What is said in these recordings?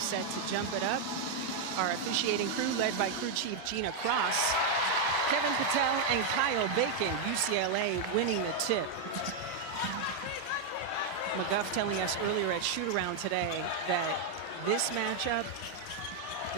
set to jump it up. Our officiating crew, led by crew chief Gina Cross, Kevin Patel and Kyle Bacon, UCLA winning the tip. McGuff telling us earlier at shoot-around today that this matchup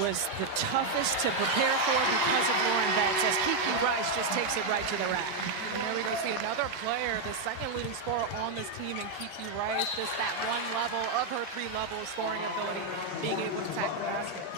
was the toughest to prepare for because of Lauren Betts, as Kiki Rice just takes it right to the rack. And there we go, see another player, the second leading scorer on this team in Kiki Rice, just that one level of her three-level scoring ability, being able to attack the basket.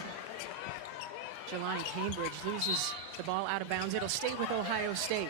Jelani Cambridge loses the ball out of bounds. It'll stay with Ohio State.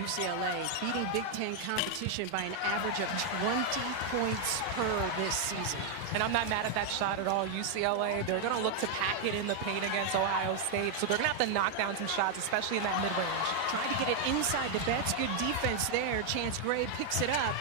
UCLA beating Big Ten competition by an average of 20 points per this season. And I'm not mad at that shot at all. UCLA, they're going to look to pack it in the paint against Ohio State, so they're going to have to knock down some shots, especially in that mid-range. Trying to get it inside the Betts. Good defense there. Chance Gray picks it up.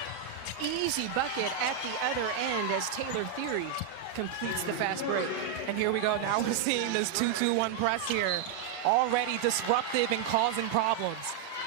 Easy bucket at the other end as Taylor Theory completes the fast break. And here we go. Now we're seeing this 2-2-1 press here. Already disruptive and causing problems.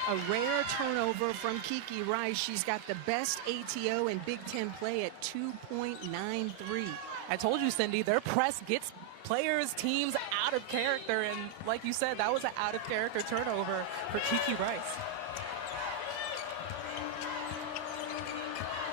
A rare turnover from Kiki Rice. She's got the best ATO in Big Ten play at 2.93. I told you, Cindy, their press gets players, teams out of character. And like you said, that was an out-of-character turnover for Kiki Rice.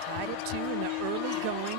Tied at 2 in the early going.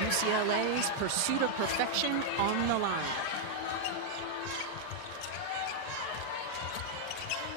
UCLA's pursuit of perfection on the line.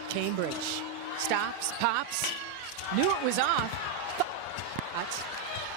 Cambridge stops, pops, knew it was off. But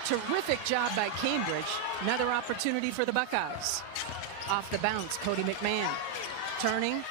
terrific job by Cambridge. Another opportunity for the Buckeyes. Off the bounce, Cody McMahon turning,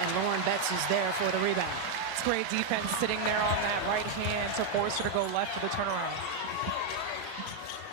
and Lauren Betts is there for the rebound. It's great defense sitting there on that right hand to force her to go left for the turnaround.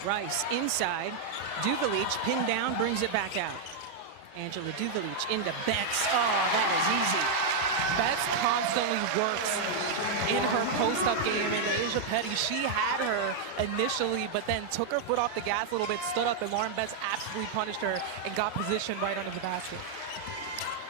Rice inside. Duvalic pinned down, brings it back out. Angela Duvalic into Betts. Oh, that is easy. Betts constantly works in her post-up game, and Asia Petty, she had her initially, but then took her foot off the gas a little bit, stood up, and Lauren Betts absolutely punished her and got positioned right under the basket.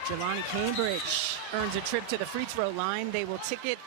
Jelani Cambridge earns a trip to the free throw line. They will ticket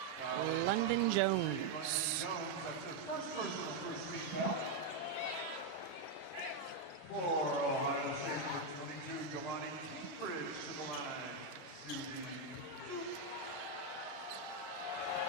London Jones.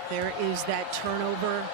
There is that turnover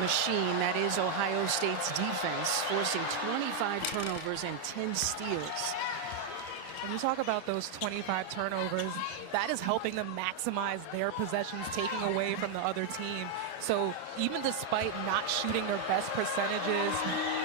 machine that is Ohio State's defense, forcing 25 turnovers and 10 steals. When you talk about those 25 turnovers, that is helping them maximize their possessions, taking away from the other team. So even despite not shooting their best percentages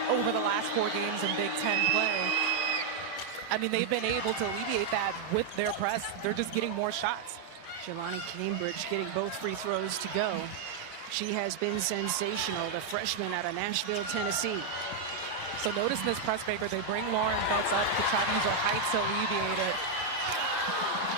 over the last 4 games in Big Ten play, I mean, they've been able to alleviate that with their press. They're just getting more shots. Jelani Cambridge getting both free throws to go. She has been sensational, the freshman out of Nashville, Tennessee. So notice in this press break, they bring Lauren Betts up to try to use her height to alleviate it.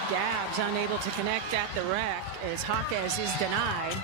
Gabbs unable to connect at the rack as Hawkes is denied.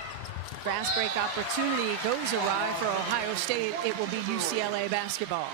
Fast break opportunity goes awry for Ohio State. It will be UCLA basketball.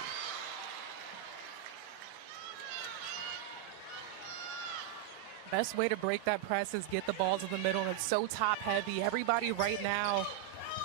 Best way to break that press is get the ball to the middle, and it's so top heavy. Everybody right now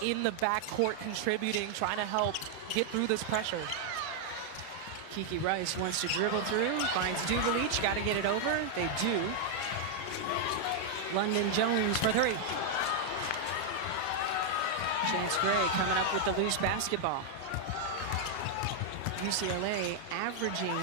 in the backcourt contributing, trying to help get through this pressure. Kiki Rice wants to dribble through, finds Duvalic, got to get it over. They do. London Jones for 3. Chance Gray coming up with the loose basketball. UCLA averaging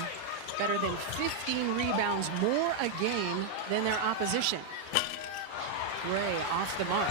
better than 15 rebounds more a game than their opposition. Gray off the mark.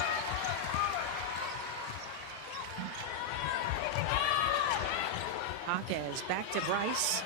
Hawkes back to Bryce.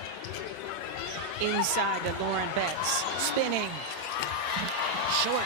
Inside to Lauren Betts. Spinning. Short.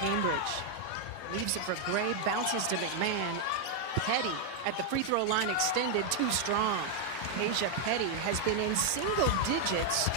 Cambridge leaves it for Gray. Bounces to McMahon. Petty at the free throw line extended. Too strong. Asia Petty has been in single digits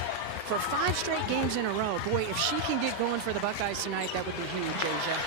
for 5 straight games in a row. Boy, if she can get going for the Buckeyes tonight, that would be huge, Asia.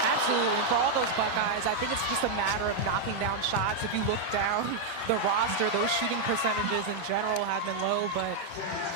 Absolutely. And for all those Buckeyes, I think it's just a matter of knocking down shots. If you look down the roster, those shooting percentages in general have been low. But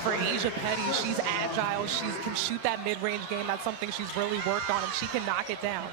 for Asia Petty, she's agile. She can shoot that mid-range game. That's something she's really worked on, and she can knock it down.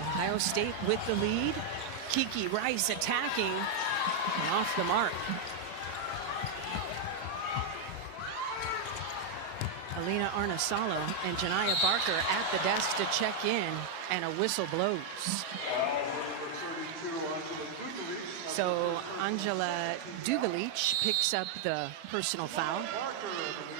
Ohio State with the lead. Kiki Rice attacking and off the mark. Alina Arnasalo and Janiyah Barker at the desk to check in, and a whistle blows. So Angela Dugalic picks up the personal foul,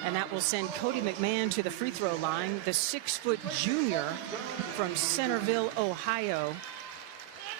and that will send Cody McMahon to the free throw line. The 6-foot junior from Centerville, Ohio,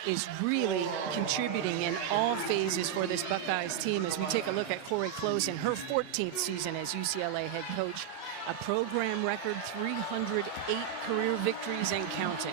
is really contributing in all phases for this Buckeyes team as we take a look at Corey Close in her 14th season as UCLA head coach. A program record 308 career victories and counting.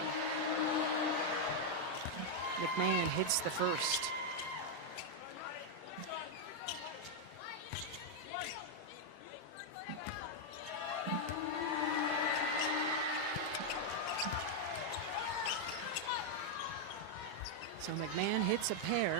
McMahon hits the first. So McMahon hits a pair,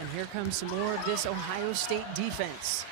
and here comes some more of this Ohio State defense.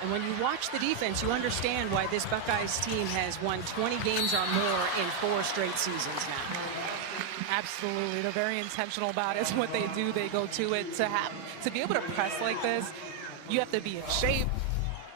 And when you watch the defense, you understand why this Buckeyes team has won 20 games or more in 4 straight seasons now. Absolutely, they're very intentional about it. It's what they do. They go to it. To be able to press like this, you have to be in shape.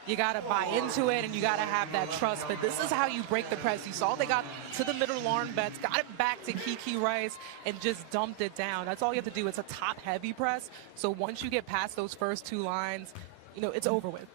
You got to buy into it, and you got to have that trust. But this is how you break the press. You saw they got to the middle, Lauren Betts, got it back to Kiki Rice, and just dumped it down. That's all you have to do. It's a top-heavy press. So once you get past those first 2 lines, you know, it's over with.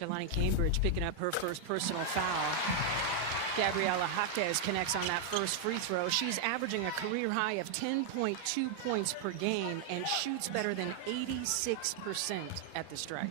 Jelani Cambridge picking up her first personal foul. Gabriela Jaquez connects on that first free throw. She's averaging a career high of 10.2 points per game and shoots better than 86% at the stripe.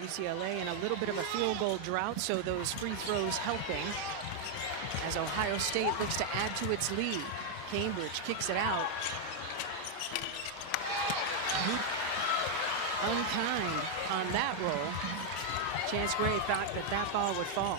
UCLA in a little bit of a field goal drought, so those free throws helping as Ohio State looks to add to its lead. Cambridge kicks it out. Unkind on that roll. Chance Gray thought that that ball would fall.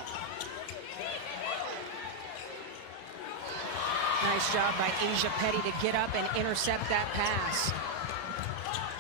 Nice job by Asia Petty to get up and intercept that pass.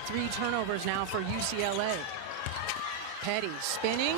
3 turnovers now for UCLA. Petty spinning.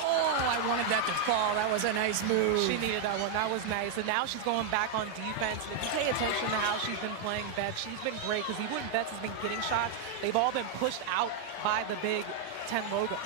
Oh, I wanted that to fall. That was a nice move. She needed that one. That was nice. And now she's going back on defense. And if you pay attention to how she's been playing Betts, she's been great because even when Betts has been getting shots, they've all been pushed out by the Big Ten logo.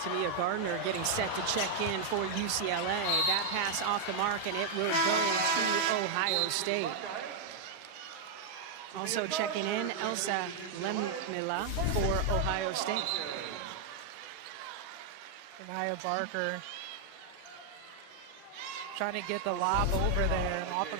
Tamia Gardner getting set to check in for UCLA. That pass off the mark, and it will go to Ohio State. Also checking in, Elsa Lemila for Ohio State. Janiyah Barker trying to get the lob over there and off of.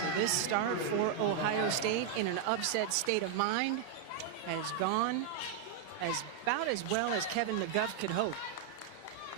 So this start for Ohio State in an upset state of mind has gone about as well as Kevin McGuff could hope.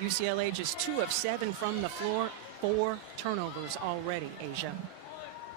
UCLA just 2 of 7 from the floor, 4 turnovers already, Asia.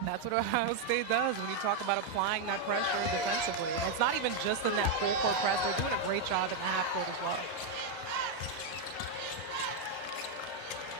That's what Ohio State does when you talk about applying that pressure defensively. And it's not even just in that full court press. They're doing a great job in the half court as well.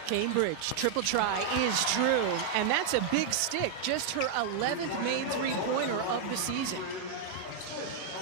Cambridge, triple try is true. And that's a big stick. Just her 11th made 3-pointer of the season.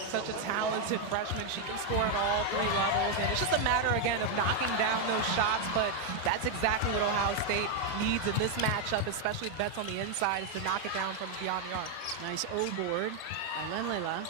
Such a talented freshman. She can score at all 3 levels. And it's just a matter, again, of knocking down those shots. But that's exactly what Ohio State needs in this matchup, especially with Betts on the inside, is to knock it down from beyond the arc. Nice O-board by Lenlela.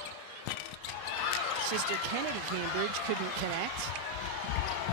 Sister Kennedy Cambridge couldn't connect.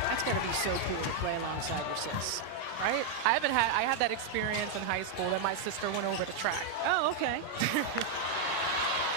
That's got to be so cool to play alongside your sis. Right? I had that experience in high school that my sister went over to track. Oh, okay.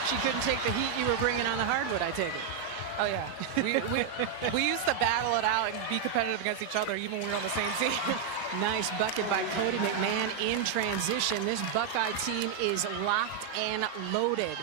She couldn't take the heat you were bringing on the hardwood, I take it. Oh, yeah. We used to battle it out and be competitive against each other, even when we were on the same team. Nice bucket by Cody McMahon in transition. This Buckeye team is locked and loaded.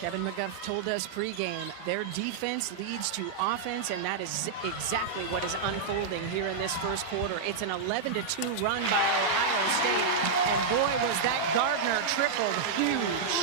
Kevin McGuff told us pregame, their defense leads to offense, and that is exactly what is unfolding here in this first quarter. It's an 11-2 run by Ohio State, and boy, was that Gardner tripled huge.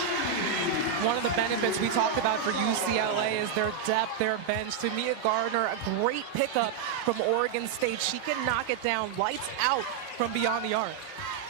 One of the benefits we talked about for UCLA is their depth, their bench. Tamia Gardner, a great pickup from Oregon State. She can knock it down, lights out from beyond the arc.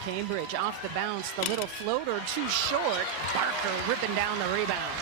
Cambridge off the bounce, the little floater too short. Barker ripping down the rebound.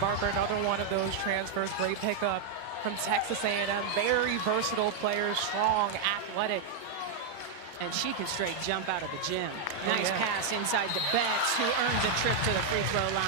Barker, another one of those transfers, great pickup from Texas A&M. Very versatile player, strong, athletic. And she can straight jump out of the gym. Nice yeah. pass inside to Betts, who earns a trip to the free throw line.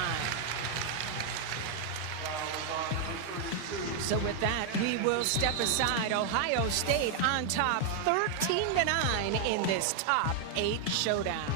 So with that, we will step aside. Ohio State on top 13-9 in this top 8 showdown.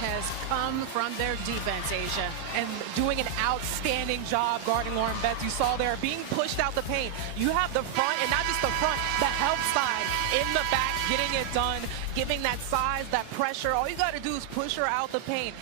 Has come from their defense, Asia. And doing an outstanding job guarding Lauren Betts. You saw there being pushed out the paint. You have the front, and not just the front, the help side in the back, getting it done, giving that size, that pressure. All you got to do is push her out the paint.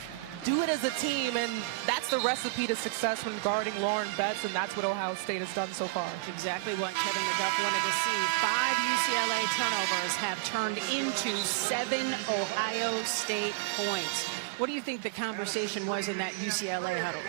Do it as a team, and that's the recipe to success when guarding Lauren Betts, and that's what Ohio State has done so far. Exactly what Kevin McGuff wanted to see. 5 UCLA turnovers have turned into 7 Ohio State points. What do you think the conversation was in that UCLA huddle?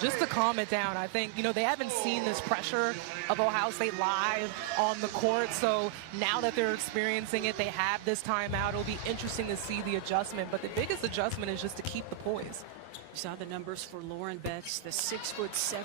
Just to calm it down, I think, they haven't seen this pressure of Ohio State live on the court. So now that they're experiencing it, they have this timeout. It'll be interesting to see the adjustment. But the biggest adjustment is just to keep the poise. You saw the numbers for Lauren Betts, the 6'7"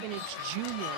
junior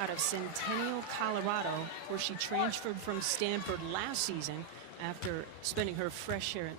out of Centennial, Colorado, where she transferred from Stanford last season after spending her freshman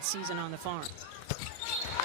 season on the farm.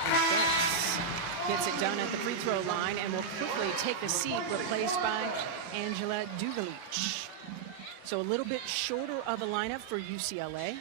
And Betts gets it done at the free throw line and will quickly take a seat, replaced by Angela Dugalich. So a little bit shorter of a lineup for UCLA.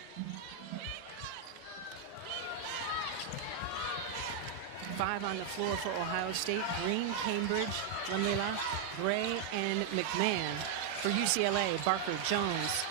5 on the floor for Ohio State. Green, Cambridge, Lemlila, Gray, and McMahon. For UCLA, Barker, Jones,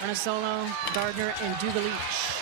Renisolo, Gardner, and Dugalich.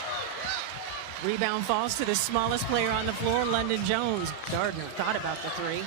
Rebound falls to the smallest player on the floor, London Jones. Gardner thought about the 3.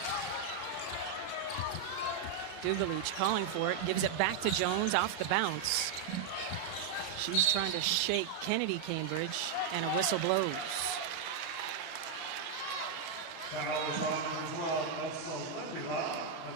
Dugalich calling for it, gives it back to Jones off the bounce. She's trying to shake Kennedy Cambridge, and a whistle blows.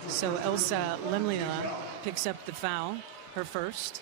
So Elsa Lemlila picks up the foul, her first.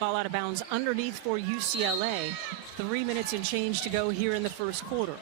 Ball out of bounds underneath for UCLA. 3 minutes and change to go here in the first quarter.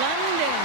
London,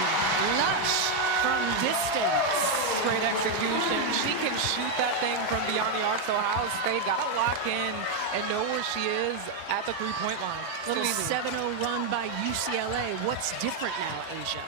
Lush from distance. Great execution. She can shoot that thing from beyond the arc. So Ohio State got to lock in and know where she is at the three-point line. Little 7-0 run by UCLA. What's different now, Asia?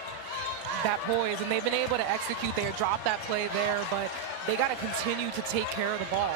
That poise, and they've been able to execute. They dropped that play there, but they got to continue to take care of the ball.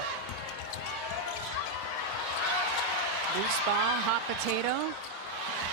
Loose ball, hot potato,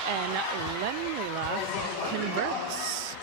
and Lemlila converts.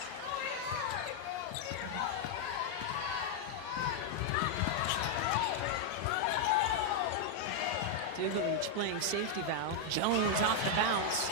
Dugalich playing safety valve. Jones off the bounce.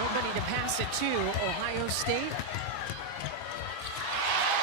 Nobody to pass it to. Ohio State.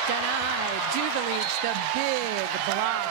Denied. Dugalich, the big block.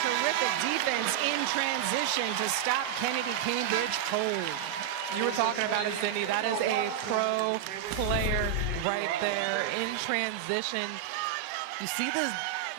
Terrific defense in transition to stop Kennedy Cambridge cold. You were talking about it, Cindy. That is a pro player right there in transition. You see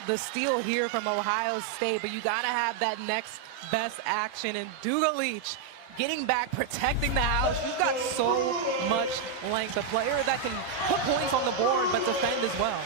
the steal here from Ohio State, but you got to have that next best action. And Dugalich getting back, protecting the house. You've got so much length. A player that can put points on the board, but defend as well.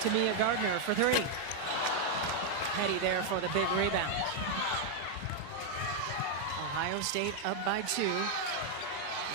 Tamia Gardner for 3. Petty there for the big rebound. Ohio State up by 2.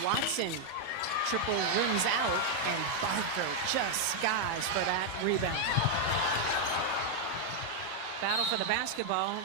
Watson triple rims out, and Barker just skies for that rebound. Battle for the basketball.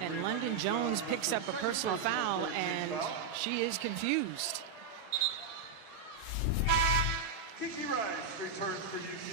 And London Jones picks up a personal foul, and she is confused.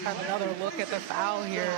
Have another look at the foul here.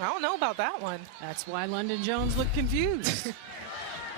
I don't know about that one. That's why London Jones looked confused.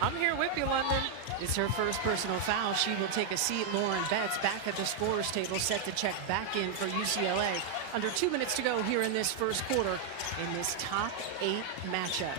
I'm here with you, London. It's her first personal foul. She will take a seat. Lauren Betts back at the scorer's table, set to check back in for UCLA. Under 2 minutes to go here in this first quarter in this top 8 matchup.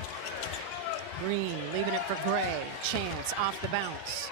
Green leaving it for Gray. Chance off the bounce.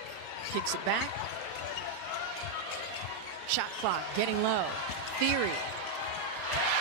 Kicks it back. Shot clock getting low. Theory.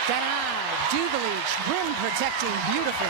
Denied. Dugalich rim protecting beautifully.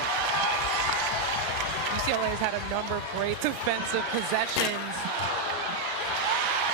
UCLA has had a number of great defensive possessions.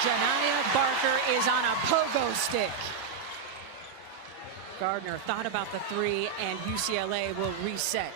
Janiyah Barker is on a pogo stick. Gardner thought about the three, and UCLA will reset.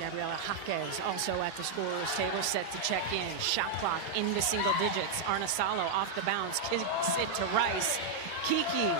Gabriela Jaquez also at the scorer's table, set to check in. Shot clock into single digits. Arnasalo off the bounce, kicks it to Rice. Kiki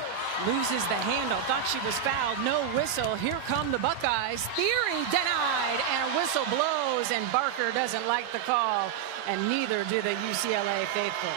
loses the handle, thought she was fouled, no whistle. Here come the Buckeyes. Theory denied, and a whistle blows, and Barker doesn't like the call, and neither do the UCLA faithful.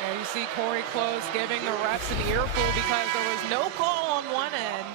Yeah, you see Corey Close giving the refs an earful because there was no call on one end.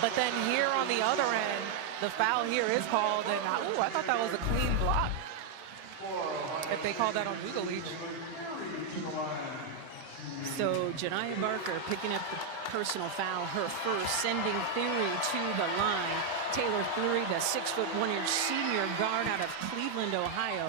But then here on the other end, the foul here is called, and I thought that was a clean block. If they called that on Dugalich. So Janiyah Barker picking up the personal foul, her first, sending Theory to the line. Taylor Theory, the 6'1" senior guard out of Cleveland, Ohio,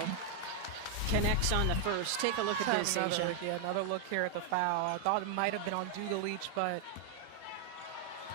connects on the first. Take a look at this, Asia. Yeah, another look here at the foul. I thought it might have been on Dugalich, but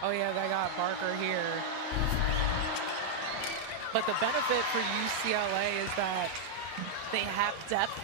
oh yeah, they got Barker here. But the benefit for UCLA is that they have depth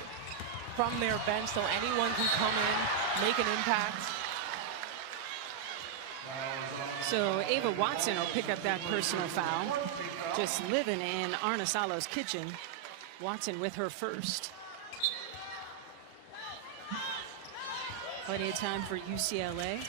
from their bench, so anyone can come in, make an impact. So Ava Watson will pick up that personal foul. Just living in Arnasalo's kitchen. Watson with her first. Plenty of time for UCLA.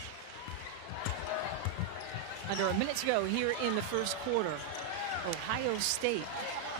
Under a minute to go here in the first quarter. Ohio State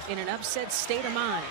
in an upset state of mind.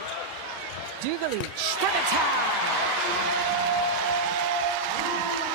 Dugalich for the tie.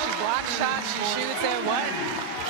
She blocks shots, she shoots, and what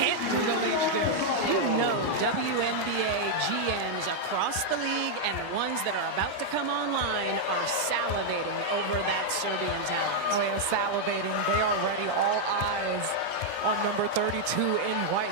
can't Dugalich do? You know WNBA GMs across the league and the ones that are about to come online are salivating over that Serbian talent. Oh yeah, salivating. They are ready. All eyes on number 32 in white.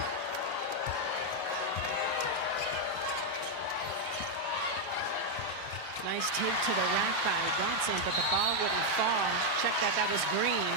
Nice take to the rack by Watson, but the ball wouldn't fall. Check that, that was green.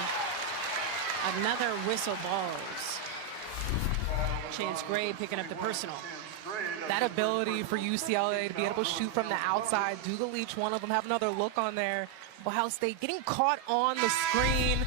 Another whistle balls. Chance Gray picking up the personal. That ability for UCLA to be able to shoot from the outside. Dugalich, one of them, have another look on there. Ohio State getting caught on the screen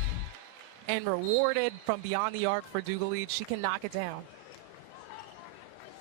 and rewarded from beyond the arc for Dugalich. She can knock it down.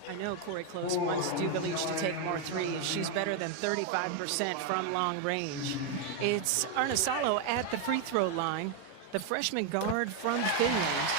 I know Corey Close wants Dugalich to take more threes. She's better than 35% from long range. It's Arnasalo at the free throw line. The freshman guard from Finland.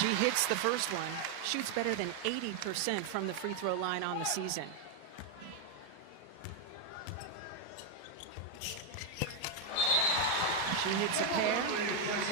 She hits the first one. Shoots better than 80% from the free throw line on the season. She hits a pair.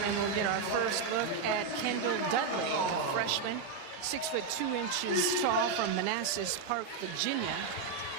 And we'll get our first look at Kendall Dudley, the freshman. 6'2" tall from Manassas Park, Virginia,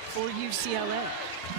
for UCLA.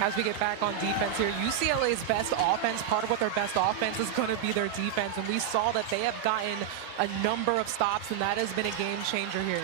As we get back on defense here, UCLA's best offense, part of what their best offense is going to be their defense. And we saw that they have gotten a number of stops, and that has been a game changer here.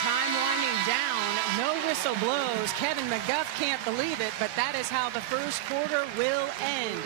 Time winding down, no whistle blows. Kevin McGuff can't believe it, but that is how the first quarter will end.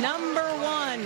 Number one,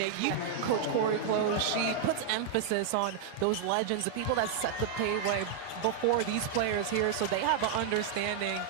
Coach Corey Close, she puts emphasis on those legends, the people that set the pathway before these players here, so they have an understanding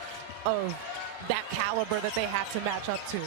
of that caliber that they have to match up to.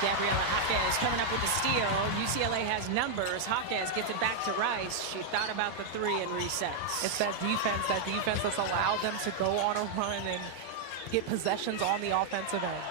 Gabriela Jaquez coming up with the steal. UCLA has numbers. Jaquez gets it back to Rice. She thought about the three and resets. It's that defense that's allowed them to go on a run and get possessions on the offensive end.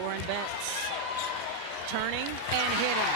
Lauren Betts turning and hitting.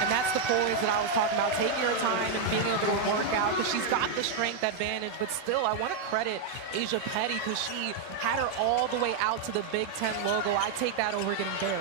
And that's the poise that I was talking about, taking her time and being able to work out, because she's got the strength advantage. But still, I want to credit Asia Petty, because she had her all the way out to the Big Ten logo. I take that over getting buried.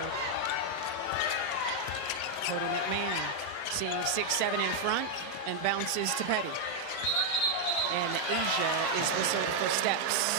Cody McMahon seeing 6'7" in front and bounces to Petty. And Asia is whistled for steps.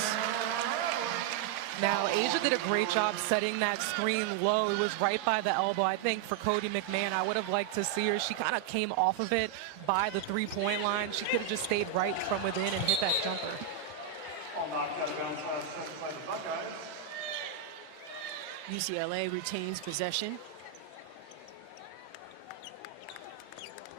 Now, Asia did a great job setting that screen low. It was right by the elbow. I think for Cody McMahon, I would have liked to see her. She kind of came off of it by the three-point line. She could have just stayed right from within and hit that jumper. UCLA retains possession.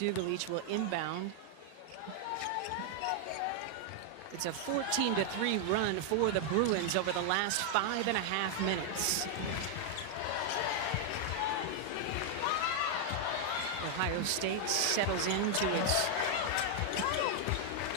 Dugalich will inbound. It's a 14-3 run for the Bruins over the last 5.5 minutes. Ohio State settles into its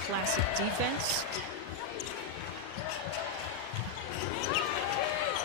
classic defense.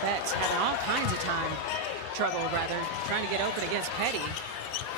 Betts having all kinds of trouble trying to get open against Petty.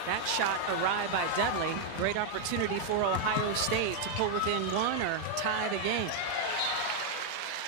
That shot arrived by Dudley. Great opportunity for Ohio State to pull within one or tie the game.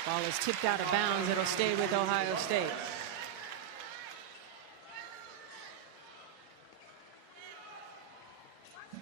Ball is tipped out of bounds. It'll stay with Ohio State.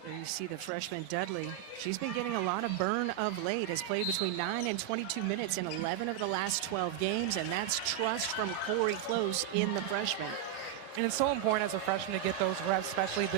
There you see the freshman Dudley. She's been getting a lot of burn of late. Has played between 9 and 22 minutes in 11 of the last 12 games, and that's trust from Corey Close in the freshman. And it's so important as a freshman to get those reps, especially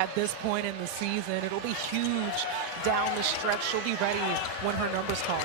at this point in the season. It'll be huge down the stretch. She'll be ready when her number's called.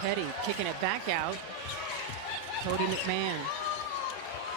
Petty kicking it back out. Cody McMahon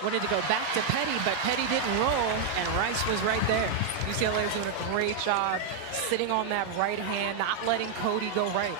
wanted to go back to Petty, but Petty didn't roll, and Rice was right there. UCLA is doing a great job sitting on that right hand, not letting Cody go right.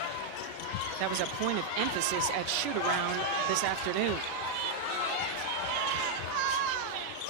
That was a point of emphasis at shoot-around this afternoon.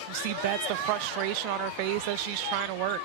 You see Betts, the frustration on her face as she's trying to work.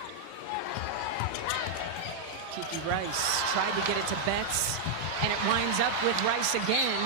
Kiki Rice tried to get it to Betts, and it winds up with Rice again.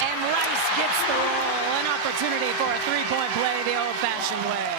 And Rice gets the roll. An opportunity for a three-point play the old-fashioned way.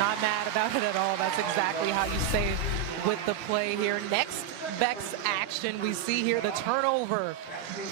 Not mad about it at all. That's exactly how you save with the play here. Next, Beck's action. We see here the turnover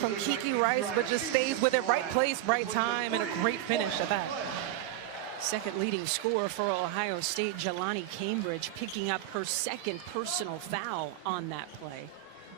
from Kiki Rice, but just stays with it. Right place, right time, and a great finish at that. Second leading scorer for Ohio State, Jelani Cambridge, picking up her second personal foul on that play,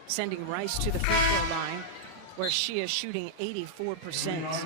sending Rice to the free throw line, where she is shooting 84%.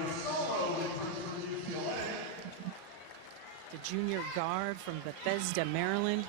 The junior guard from Bethesda, Maryland,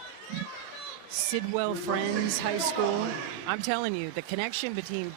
Sidwell Friends High School. I'm telling you, the connection between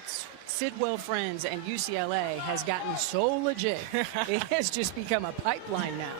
Sidwell Friends and UCLA has gotten so legit. It has just become a pipeline now.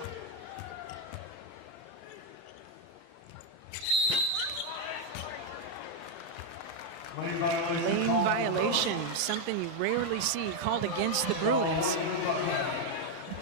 Lane violation, something you rarely see called against the Bruins.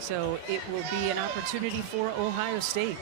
So it will be an opportunity for Ohio State.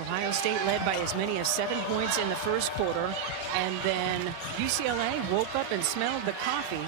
Ohio State led by as many as 7 points in the first quarter, and then UCLA woke up and smelled the coffee.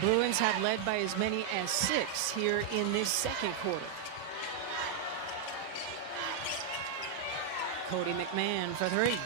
Bruins have led by as many as 6 here in this second quarter. Cody McMahon for 3.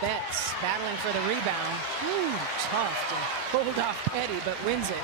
Betts battling for the rebound. Ooh, tough to hold off Petty, but wins it.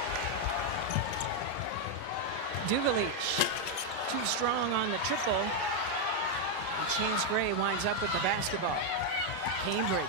Dugalich, too strong on the triple. And Chance Gray winds up with the basketball. Cambridge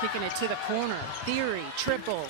kicking it to the corner. Theory, triple,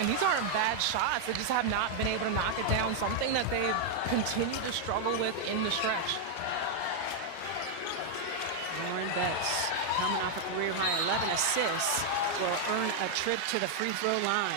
And these aren't bad shots. They just have not been able to knock it down, something that they've continued to struggle with in the stretch. Lauren Betts, coming off a career-high 11 assists, will earn a trip to the free throw line.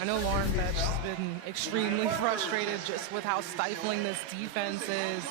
I know Lauren Betts has been extremely frustrated just with how stifling this defense is.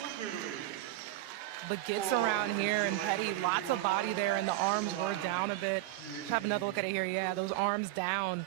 But gets around here, and Petty, lots of body there, and the arms were down a bit. Let's have another look at it here. Yeah, those arms down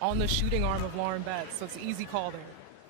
on the shooting arm of Lauren Betts, so it's an easy call there.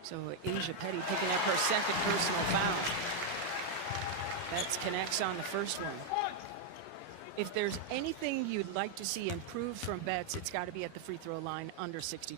So Asia Petty picking up her second personal foul. Betts connects on the first one. If there's anything you'd like to see improved from Betts, it's got to be at the free throw line under 60%.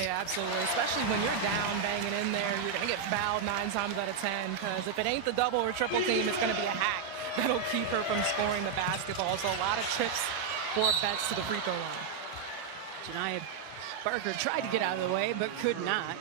Yeah, absolutely. Especially when you're down, banging in there, you're going to get fouled 9 times out of 10, because if it ain't the double or triple team, it's going to be a hack that'll keep her from scoring the basketball. So a lot of trips for Betts to the free throw line. Janiyah Barker tried to get out of the way, but could not,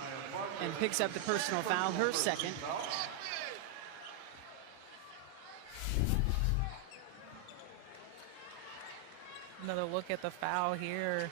and picks up the personal foul, her second. Another look at the foul here.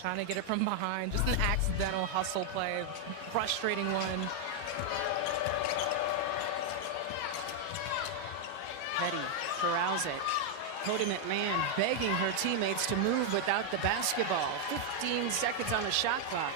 Trying to get it from behind. Just an accidental hustle play. Frustrating one. Petty corrals it. Cody McMahon begging her teammates to move without the basketball. 15 seconds on the shot clock.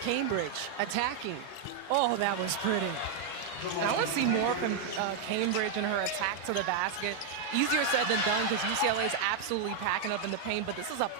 Cambridge attacking. Oh, that was pretty. I want to see more from Cambridge and her attack to the basket. Easier said than done because UCLA is absolutely packing up in the paint, but this is a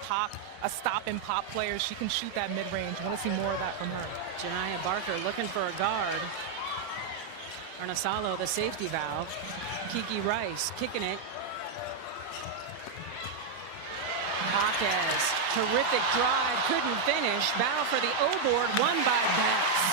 stop and pop player. She can shoot that mid-range. I want to see more of that from her. Janiyah Barker looking for a guard. Arnasalo, the safety valve. Kiki Rice kicking it. Jaquez, terrific drive, couldn't finish. Battle for the O-board, won by Betts.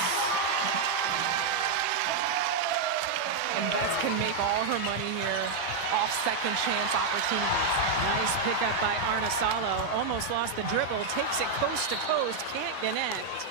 And Betts can make all her money here off second chance opportunities. Nice pickup by Arnasalo. Almost lost the dribble, takes it coast to coast, can't connect.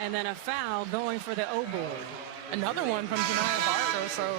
And then a foul going for the O-board. Another one from Janiyah Barker, so.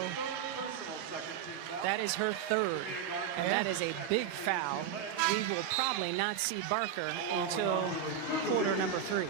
That is her third, and that is a big foul. We will probably not see Barker until quarter number 3.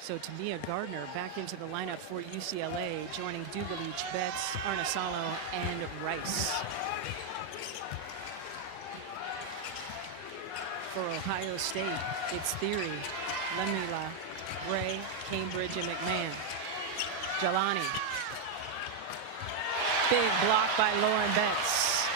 So Tamia Gardner back into the lineup for UCLA, joining Dugalich, Betts, Arnasalo, and Rice. For Ohio State, it's Theory, Lemila, Gray, Cambridge, and McMahon. Jelani. Big block by Lauren Betts.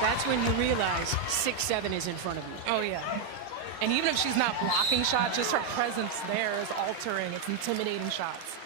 That's when you realize 6'7" is in front of you. Oh, yeah. And even if she's not blocking shots, just her presence there is altering. It's intimidating shots.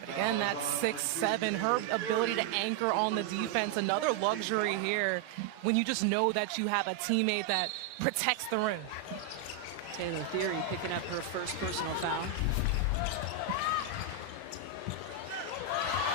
But again, that's 6'7", her ability to anchor on the defense, another luxury here when you just know that you have a teammate that protects the rim. Taylor Theory picking up her first personal foul.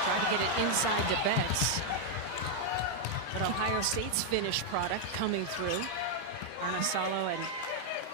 Try to get it inside to Betts. But Ohio State's finished product coming through. Arnasalo and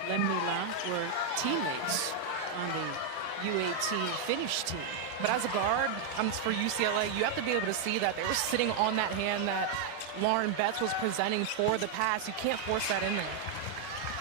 Lemila were teammates on the U18 finish team. But as a guard for UCLA, you have to be able to see that they were sitting on that hand that Lauren Betts was presenting for the pass. You can't force that in there.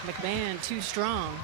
McMahon too strong.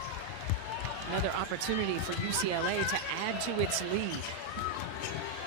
Another opportunity for UCLA to add to its lead.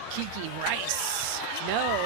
Kiki Rice. No.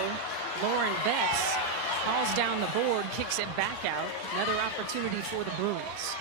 Lauren Betts calls down the board, kicks it back out. Another opportunity for the Bruins.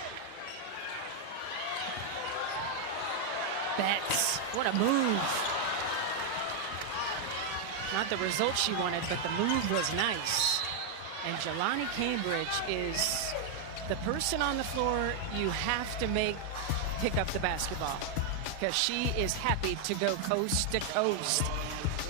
Betts, what a move. Not the result she wanted, but the move was nice. And Jelani Cambridge is the person on the floor you have to make pick up the basketball, because she is happy to go coast to coast.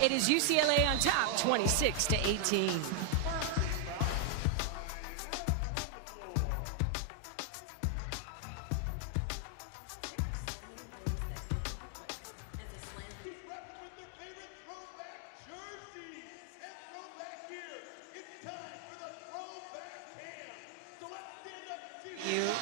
It is UCLA on top, 26-18.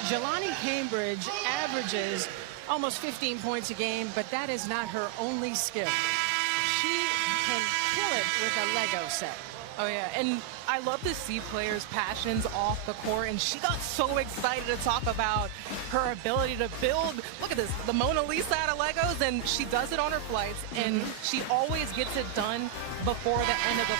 Jelani Cambridge averages almost 15 points a game, but that is not her only skill. She can kill it with a Lego set. Oh, yeah, and I love to see players' passions off the court, and she got so excited to talk about her ability to build, look at this, the Mona Lisa out of Legos, and she does it on her flights, and she always gets it done before the end of the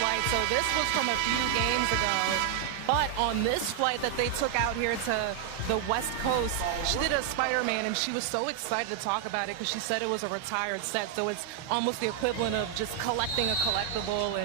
flight. So this was from a few games ago. But on this flight that they took out here to the West Coast, she did a Spider-Man, and she was so excited to talk about it because she said it was a retired set. So it's almost the equivalent of just collecting a collectible,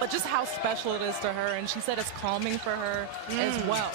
but just how special it is to her. And she said it's calming for her as well.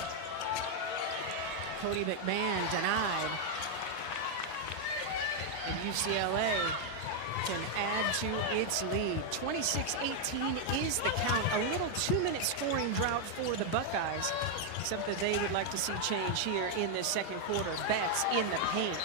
Cody McMahon denied. And UCLA can add to its lead. 26-18 is the count. A little 2-minute scoring drought for the Buckeyes. Something they would like to see change here in this second quarter. Betts in the paint.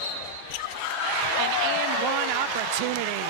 An and-one opportunity.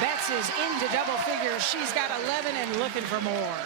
Betts is into double figures. She's got 11 and looking for more.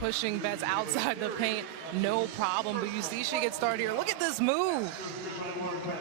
Pushing Betts outside the paint, no problem. But you see she gets started here. Look at this move.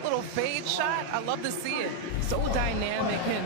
Little fade shot. I love to see it. So dynamic in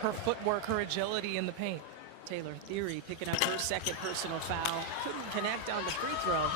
her footwork, her agility in the paint. Taylor Theory picking up her second personal foul. Couldn't connect on the free throw,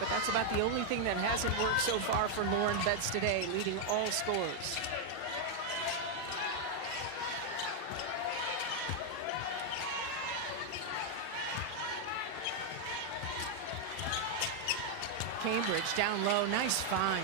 but that's about the only thing that hasn't worked so far for Lauren Betts today, leading all scores. Cambridge down low, nice find.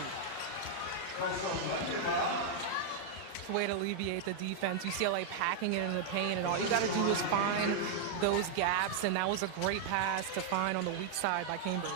Way to alleviate the defense. UCLA packing it in the paint, and all you got to do is find those gaps, and that was a great pass to find on the weak side by Cambridge.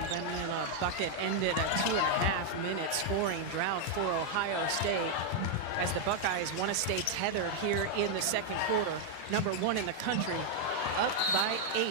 And then a bucket ended a 2.5-minute scoring drought for Ohio State as the Buckeyes want to stay tethered here in the second quarter. #1 in the country, up by 8.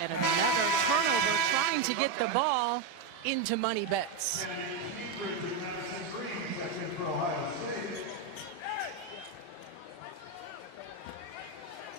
And another turnover trying to get the ball into Money Betts.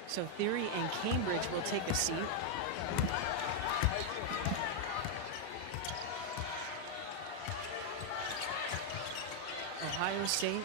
So Theory and Cambridge will take a seat. Ohio State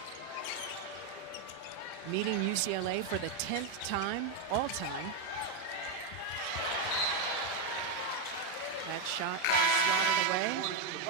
meeting UCLA for the 10th time all time. That shot swatted away,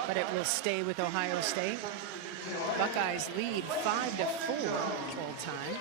but it will stay with Ohio State. Buckeyes lead 5-4 all time,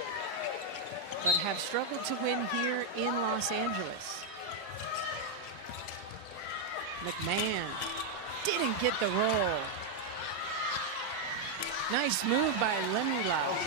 but have struggled to win here in Los Angeles. McMahon didn't get the roll. Nice move by Lemlau.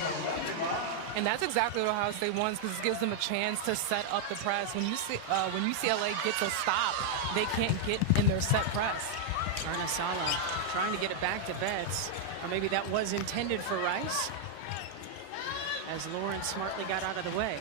And that's exactly what Ohio State wants, because it gives them a chance to set up the press. When UCLA gets a stop, they can't get in their set press. Arnasala trying to get it back to Betts, or maybe that was intended for Rice, as Lawrence smartly got out of the way.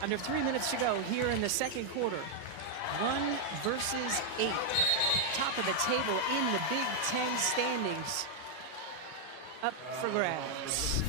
Under 3 minutes to go here in the second quarter. 1 versus 8. Top of the table in the Big Ten standings. Up for grabs.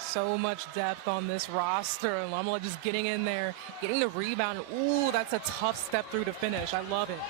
So much depth on this roster. And Lamela just getting in there, getting the rebound. Ooh, that's a tough step through to finish. I love it.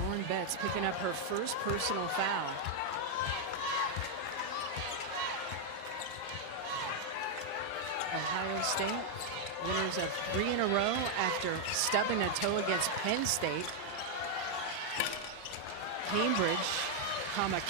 Lauren Betts picking up her first personal foul. Ohio State, winners of 3 in a row after stubbing a toe against Penn State. Cambridge,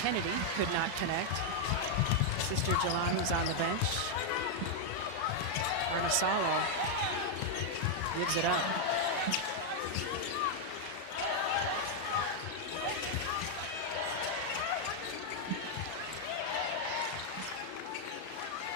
Kennedy could not connect. Sister Jelani's on the bench. Arnasalo gives it up.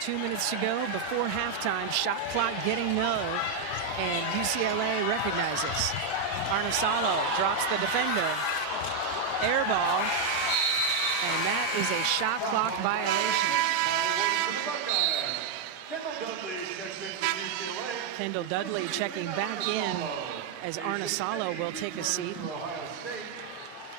Two minutes to go before halftime. Shot clock getting low, and UCLA recognizes. Arnasalo drops the defender. Air ball, and that is a shot clock violation. Kendall Dudley checking back in as Arnasalo will take a seat.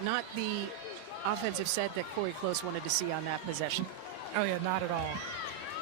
Not the offensive set that Corey Close wanted to see on that possession. Oh yeah, not at all.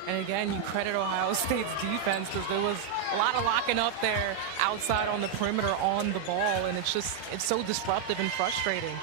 And again, you credit Ohio State's defense, because there was a lot of locking up there outside on the perimeter on the ball, and it's so disruptive and frustrating.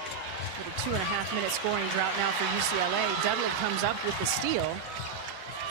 With a 2.5-minute scoring drought now for UCLA. Dudley comes up with the steal.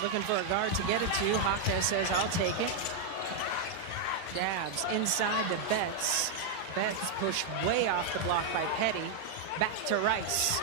Looking for a guard to get it to. Haka says, I'll take it. Jabs inside the Betts. Betts pushed way off the block by Petty. Back to Rice.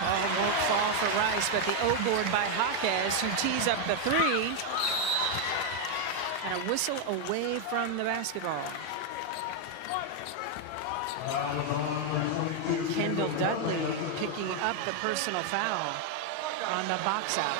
Oh, won't fall for Rice, but the O-board by Jaquez, who tees up the 3. And a whistle away from the basketball. Kendall Dudley picking up the personal foul on the box out.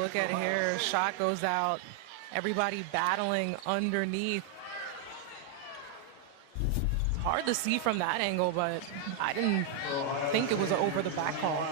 Look at here, shot goes out. Everybody battling underneath. It's hard to see from that angle, but I didn't think it was an over the back call.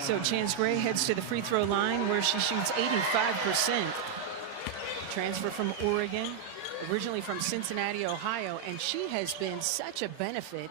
So Chance Gray heads to the free throw line, where she shoots 85%. Transfer from Oregon, originally from Cincinnati, Ohio, and she has been such a benefit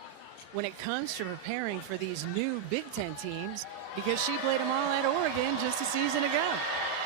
when it comes to preparing for these new Big Ten teams, because she played them all at Oregon just a season ago.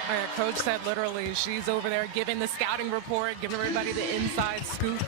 Our coach said literally she's over there giving the scouting report, giving everybody the inside scoop.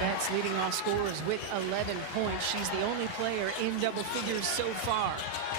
Betts leading all scorers with 11 points. She's the only player in double figures so far.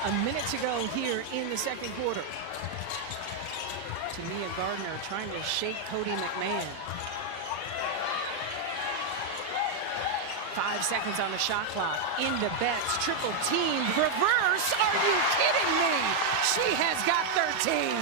A minute to go here in the second quarter. Tamia Gardner trying to shake Cody McMahon. 5 seconds on the shot clock. Into Betts, triple team, reverse. Are you kidding me? She has got 13.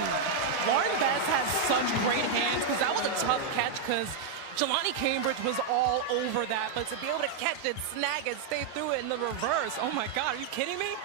Lauren Betts has such great hands because that was a tough catch because Jelani Cambridge was all over that, but to be able to catch it, snag it, stay through it in the reverse, oh my God, are you kidding me?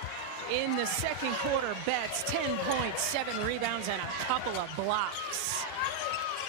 In the second quarter, Betts, 10 points, 7 rebounds, and a couple of blocks.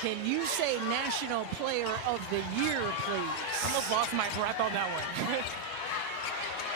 Can you say National Player of the Year, please? I almost lost my breath on that one.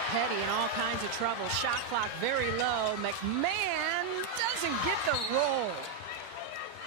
Petty in all kinds of trouble. Shot clock very low. McMahon doesn't get the roll.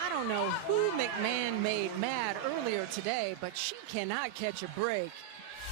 I don't know who McMahon made mad earlier today, but she cannot catch a break.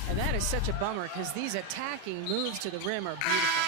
And that is such a bummer because these attacking moves to the rim are beautiful.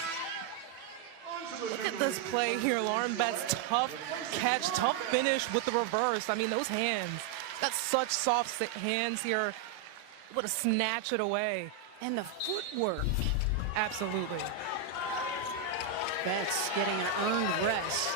Look at this play here. Lauren Betts, tough catch, tough finish with the reverse. I mean, those hands. Got such soft hands here. Able to snatch it away. And the footwork. Absolutely. Betts getting an earned rest.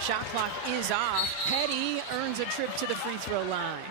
Shot clock is off. Petty earns a trip to the free throw line.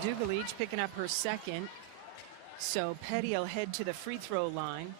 Dugalich picking up her second. So Petty will head to the free throw line.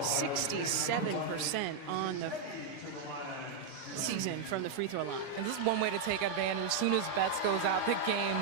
67% on the season from the free throw line. And this is one way to take advantage. As soon as Betts goes out the game,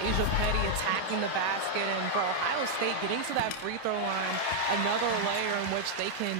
Asia Petty attacking the basket, and for Ohio State getting to that free throw line, another layer in which they can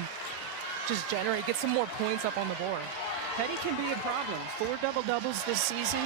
just generate, get some more points up on the board. Petty can be a problem. 4 double-doubles this season.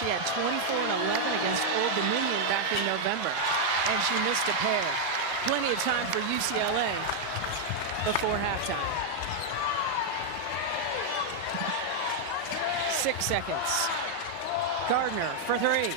She had 24 and 11 against Old Dominion back in November, and she missed a pair. Plenty of time for UCLA before halftime. 6 seconds. Gardner for 3.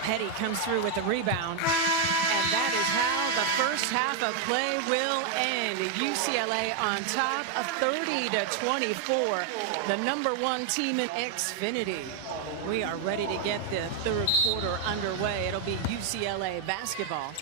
Petty comes through with the rebound. And that is how the first half of play will end. UCLA on top of 30-24. The #1 team in Xfinity. We are ready to get the third quarter underway. It'll be UCLA basketball.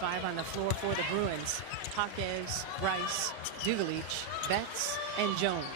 5 on the floor for the Bruins. Jaquez, Rice, Dugalich, Betts, and Jones.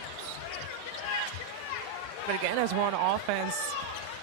But again, as we're on offense,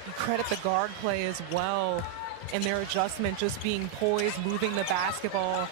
you credit the guard play as well and their adjustment, just being poised, moving the basketball,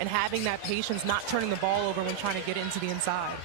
and having that patience, not turning the ball over when trying to get into the inside.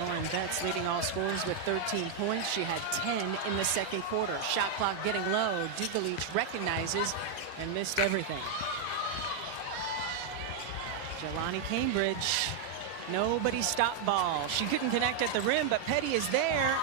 Lauren Betts leading all scorers with 13 points. She had 10 in the second quarter. Shot clock getting low. Dugalich recognizes and missed everything. Jelani Cambridge, nobody stopped ball. She couldn't connect at the rim, but Petty is there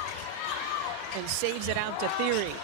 and saves it out to Theory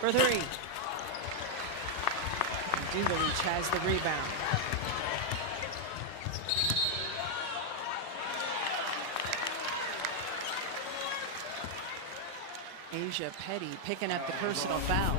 for 3. Dugalich has the rebound. Asia Petty picking up the personal foul.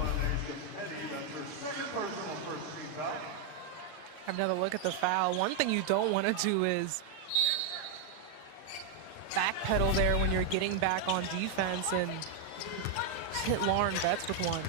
Have another look at the foul. One thing you don't want to do is backpedal there when you're getting back on defense and just hit Lauren Betts with one.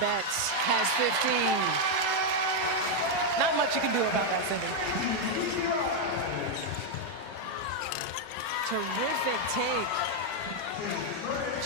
Betts has 15. Not much you can do about that, Cindy. Terrific take.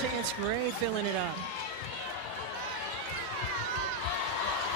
Chance Gray filling it up.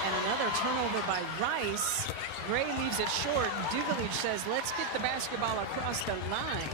And another turnover by Rice. Gray leaves it short. Dugalich says, let's get the basketball across the line.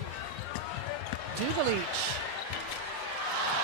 Dugalich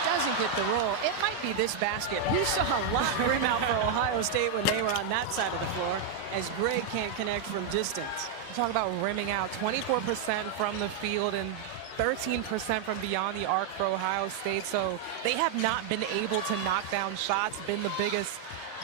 doesn't get the roll. It might be this basket. We saw a lot rim out for Ohio State when they were on that side of the floor, as Gray can't connect from distance. Talk about rimming out. 24% from the field and 13% from beyond the arc for Ohio State. So they have not been able to knock down shots, been the biggest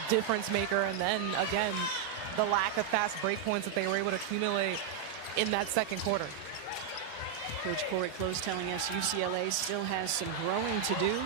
difference maker. And then again, the lack of fast break points that they were able to accumulate in that second quarter. Coach Corey Close telling us UCLA still has some growing to do.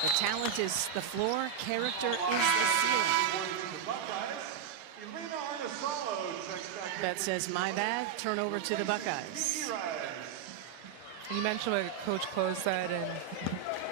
The talent is the floor, character is the ceiling. That says my bad, turnover to the Buckeyes. You mentioned what Coach Close said, and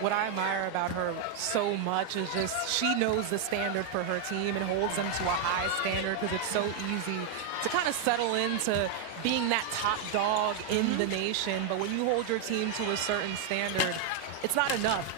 what I admire about her so much is just she knows the standard for her team and holds them to a high standard, because it's so easy to kind of settle into being that top dog in the nation. But when you hold your team to a certain standard, it's not enough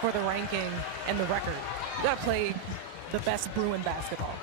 for the ranking and the record. You got to play the best Bruin basketball.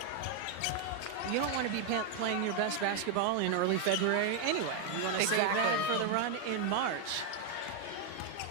You don't want to be playing your best basketball in early February anyway. You want to save that for the run in March.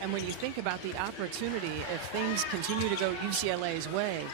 And when you think about the opportunity, if things continue to go UCLA's way,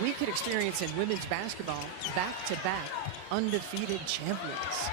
we could experience in women's basketball back-to-back undefeated champions.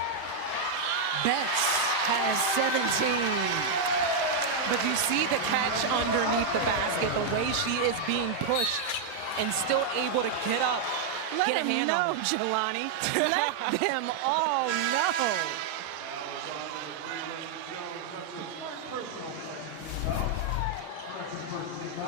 Betts has 17. But you see the catch underneath the basket, the way she is being pushed and still able to get up. Let them know, Jelani. Let them all know.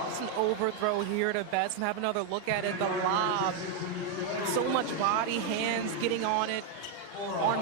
It's an overthrow here to Betts, and have another look at it. The lob. So much body, hands getting on it.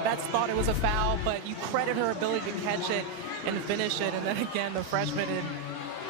Betts thought it was a foul, but you credit her ability to catch it and finish it. And then again, the freshman in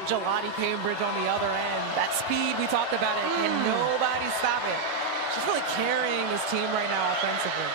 Jelani Cambridge on the other end. That speed, we talked about it. Can nobody stop it? She's really carrying this team right now offensively.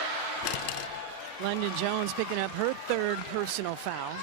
London Jones picking up her third personal foul.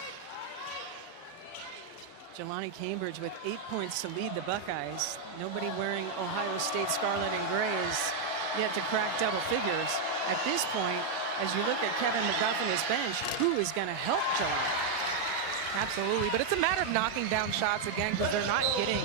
Jelani Cambridge with 8 points to lead the Buckeyes. Nobody wearing Ohio State scarlet and gray is yet to crack double figures. At this point, as you look at Kevin McGuff and his bench, who is going to help Jelani? Absolutely, but it's a matter of knocking down shots again, because they're not getting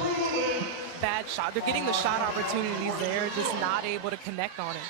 bad shot. They're getting the shot opportunities there, just not able to connect on it.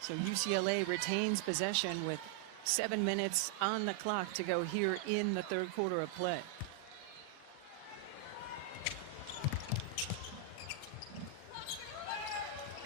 So UCLA retains possession with 7 minutes on the clock to go here in the third quarter of play.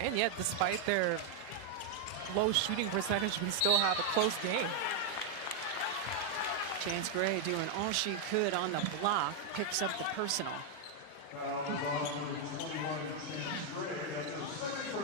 And yet, despite their low shooting percentage, we still have a close game. Chance Gray doing all she could on the block, picks up the personal.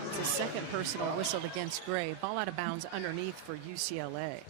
It's a second personal whistled against Gray. Ball out of bounds underneath for UCLA.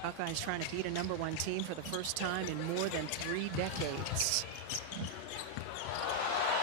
Buckeyes trying to beat a #1 team for the first time in more than 3 decades.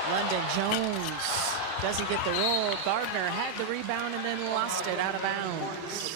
London Jones doesn't get the roll. Gardner had the rebound and then lost it out of bounds.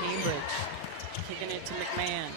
Cambridge kicking it to McMahon.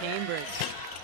Cambridge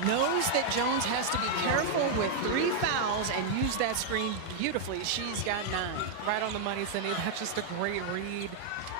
knows that Jones has to be careful with 3 fouls and use that screen beautifully. She's got 9. Right on the money, Cindy. That's just a great read.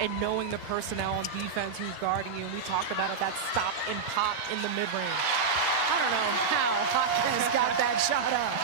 And knowing the personnel on defense who's guarding you. And we talked about it, that stop and pop in the mid-range. I don't know how Hopkins got that shot up,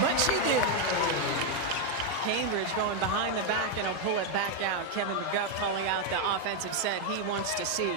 but she did. Cambridge going behind the back and will pull it back out. Kevin McGuff calling out the offensive set he wants to see.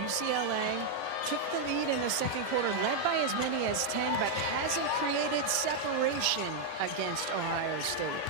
UCLA took the lead in the second quarter, led by as many as 10, but hasn't created separation against Ohio State.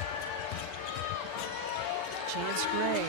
Chance Gray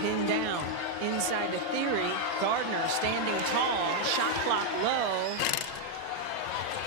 pinned down inside to Theory. Gardner standing tall, shot clock low,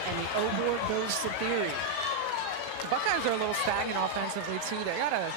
and the O-board goes to Theory. The Buckeyes are a little stagnant offensively too. They gotta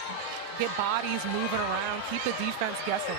get bodies moving around, keep the defense guessing.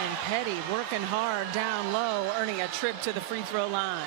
And Petty working hard down low, earning a trip to the free throw line.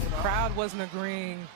The crowd wasn't agreeing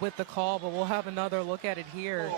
with the call, but we'll have another look at it here.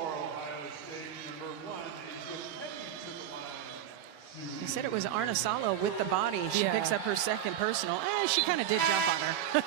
He said it was Arnasalo with the body. She picks up her second personal. She kind of did jump on her.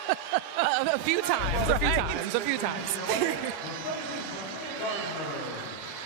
a few times.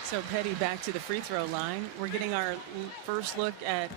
So Petty back to the free throw line. We're getting our first look at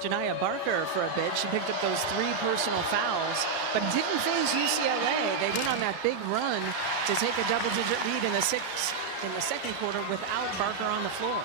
Janiyah Barker for a bit. She picked up those 3 personal fouls, but didn't phase UCLA. They went on that big run to take a double-digit lead in the second quarter without Barker on the floor.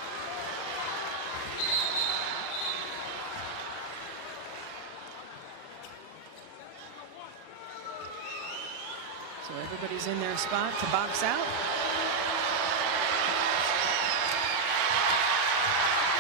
So everybody's in their spot to box out.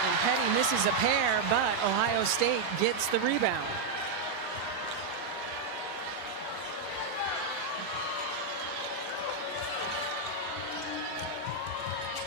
And Petty misses a pair, but Ohio State gets the rebound.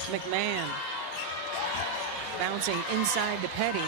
McMahon bouncing inside to Petty.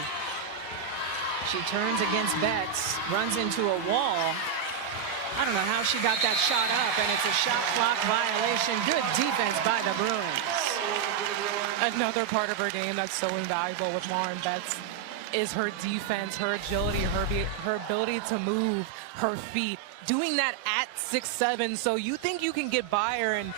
She turns against Betts, runs into a wall. I don't know how she got that shot up, and it's a shot clock violation. Good defense by the Bruins. Another part of her game that's so invaluable with Lauren Betts is her defense, her agility, her ability to move her feet. Doing that at 6'7", so you think you can get by her. And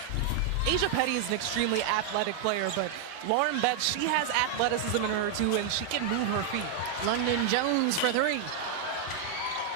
Asia Petty is an extremely athletic player, but Lauren Betts, she has athleticism in her too, and she can move her feet. London Jones for 3.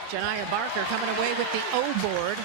Janiyah Barker coming away with the O board.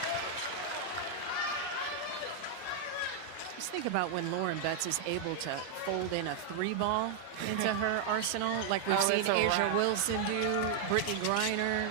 Just think about when Lauren Betts is able to fold in a 3-ball into her arsenal, like we've seen Asia Wilson do, Brittany Griner.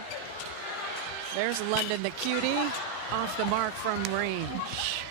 There's London, the cutie, off the mark from range.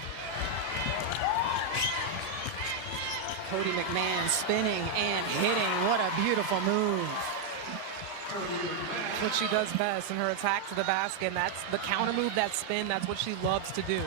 Cody McMahon spinning and hitting. What a beautiful move. What she does best in her attack to the basket. And that's the counter move, that spin. That's what she loves to do.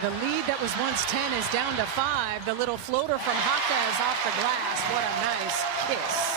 The lead that was once 10 is down to 5. The little floater from Hafez off the glass. What a nice kiss.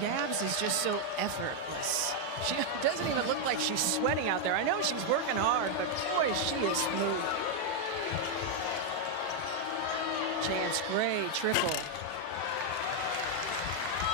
Gabs is just so effortless. She doesn't even look like she's sweating out there. I know she's working hard, but boy, she is smooth. Chance Gray, triple.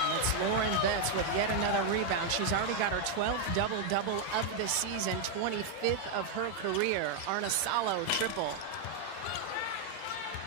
And it's Lauren Betts with yet another rebound. She's already got her 12th double-double of the season, 25th of her career. Arnasalo, triple.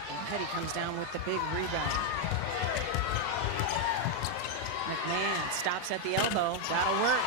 And Petty comes down with the big rebound. McMahon stops at the elbow. That'll work.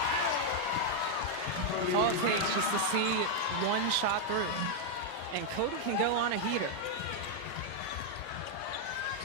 All it takes just to see one shot through. And Cody can go on a heater.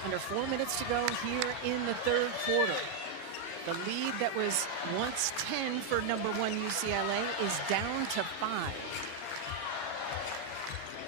Under 4 minutes to go here in the third quarter. The lead that was once 10 for number 1 UCLA is down to 5.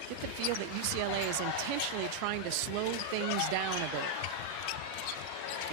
Get the feel that UCLA is intentionally trying to slow things down a bit.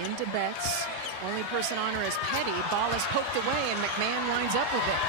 Into Betts. Only person on her is Petty. Ball is poked away, and McMahon winds up with it.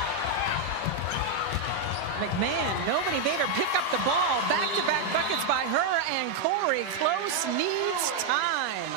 McMahon, nobody made her pick up the ball. Back-to-back buckets by her, and Corey Close needs time.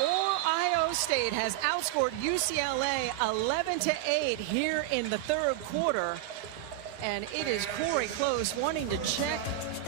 Ohio State has outscored UCLA 11-8 here in the third quarter. And it is Corey Close wanting to check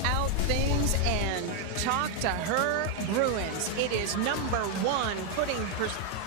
out things and talk to her Bruins. It is number 1 putting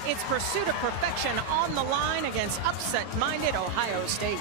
its pursuit of perfection on the line against upset-minded Ohio State.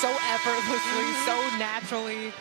So effortlessly, so naturally.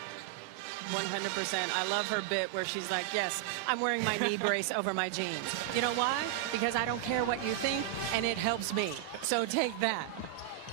100%. I love her bit where she's like, yes, I'm wearing my knee brace over my jeans. You know why? Because I don't care what you think, and it helps me. So take that.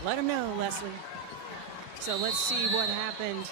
Let them know, Leslie. So let's see what happened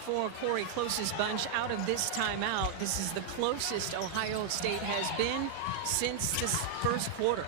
for Corey Close's bunch out of this timeout. This is the closest Ohio State has been since this first quarter.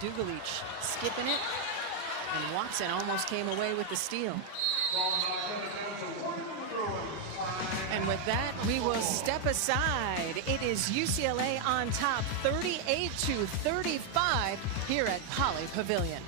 Dugalich skipping it, and Watson almost came away with the steal. And with that, we will step aside. It is UCLA on top, 38-35 here at Poly Pavilion.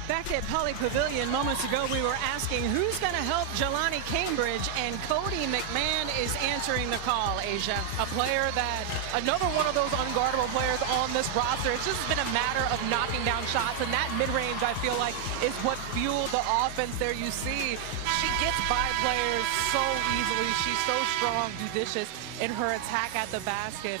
at Poly Pavilion moments ago, we were asking who's going to help Jelani Cambridge, and Cody McMahon is answering the call, Asia. A player that, another one of those unguardable players on this roster. It's just been a matter of knocking down shots, and that mid-range, I feel like, is what fueled the offense there. You see, she gets by players so easily. She's so strong, judicious in her attack at the basket.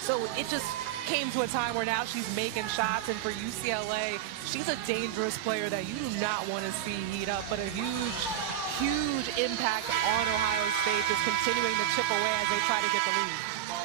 So it just came to a time where now she's making shots, and for UCLA, she's a dangerous player that you do not want to see heat up, but a huge impact on Ohio State, just continuing to chip away as they try to get the lead.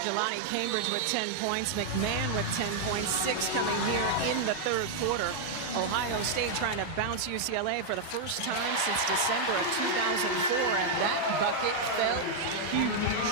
Jelani Cambridge with 10 points, McMahon with 10 points, 6 coming here in the third quarter. Ohio State trying to bounce UCLA for the first time since December of 2004, and that bucket felt huge.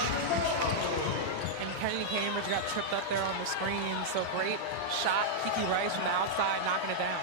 Kennedy Cambridge got tripped up there on the screen, so great shot. Kiki Rice from the outside knocking it down.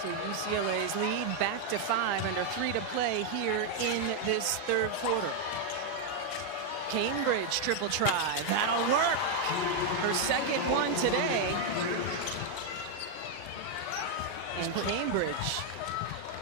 So UCLA's lead back to 5, under 3 to play here in this third quarter. Cambridge triple try, that'll work. Her second one today. And Cambridge.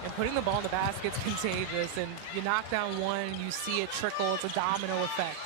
And putting the ball in the basket's contagious, and you knock down one, you see it trickle, it's a domino effect.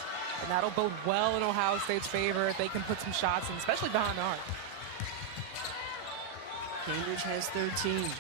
And that'll bode well in Ohio State's favor if they can put some shots in, especially behind the arc. Cambridge has 13.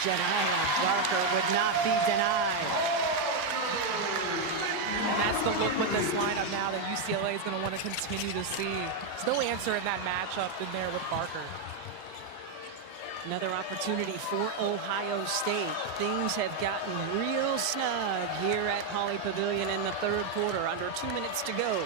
Jediah Barker would not be denied. And that's the look with this lineup now that UCLA is going to want to continue to see. There's no answer in that matchup in there with Barker. Another opportunity for Ohio State. Things have gotten real snug here at Poly Pavilion in the third quarter. Under 2 minutes to go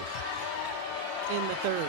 in the third.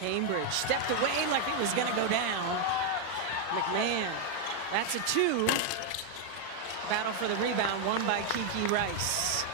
Cambridge stepped away like it was going to go down. McMahon, that's a 2. Battle for the rebound, won by Kiki Rice.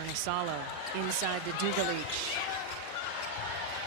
Arnisalo inside to Dugalich.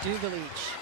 Dugalich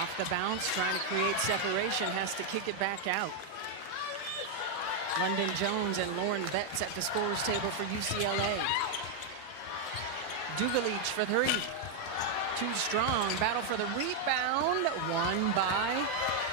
off the bounce, trying to create separation, has to kick it back out. London Jones and Lauren Betts at the scorer's table for UCLA. Dugalich for 3. Too strong. Battle for the rebound, won by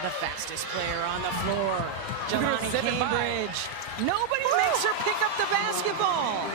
the fastest player on the floor, Jelani Cambridge. Nobody makes her pick up the basketball.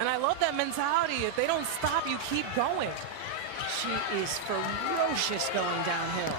And I love that mentality. If they don't stop, you keep going. She is ferocious going downhill.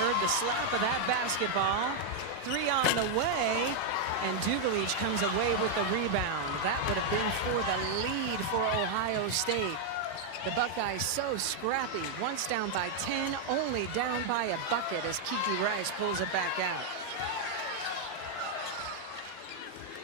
Heard the slap of that basketball. 3 on the way, and Dugalich comes away with the rebound. That would have been for the lead for Ohio State. The Buckeyes so scrappy. Once down by 10, only down by a bucket as Kiki Rice pulls it back out.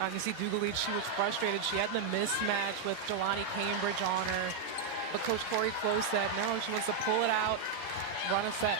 I can see Dugalich, she was frustrated. She had the mismatch with Jelani Cambridge on her. But Coach Corey Close said, no, she wants to pull it out, run a set.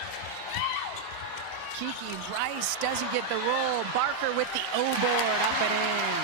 Kiki Rice doesn't get the roll. Barker with the O-board, up and in.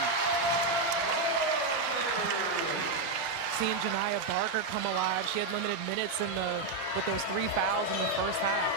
Seeing Janiah Barker come alive. She had limited minutes with those 3 fouls in the first half.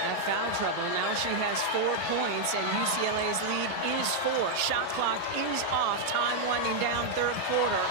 Now foul trouble. Now she has 4 points, and UCLA's lead is 4. Shot clock is off. Time winding down third quarter.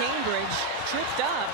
Cambridge tripped up.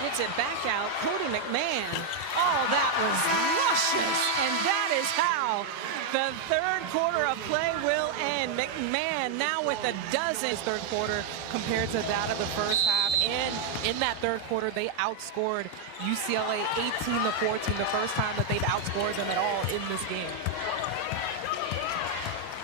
Hits it back out. Cody McMahon. Oh, that was luscious. And that is how the third quarter of play will end. McMahon now with a dozen. This third quarter compared to that of the first half. And in that third quarter, they outscored UCLA 18-14, the first time that they've outscored them at all in this game.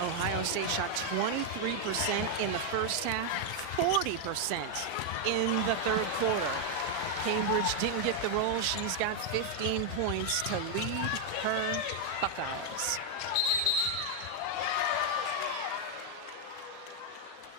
Ohio State shot 23% in the first half, 40% in the third quarter. Cambridge didn't get the roll. She's got 15 points to lead her Buckeyes.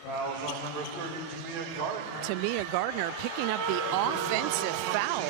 Fouls on number 30, Tamia Gardner. Tamia Gardner picking up the offensive foul.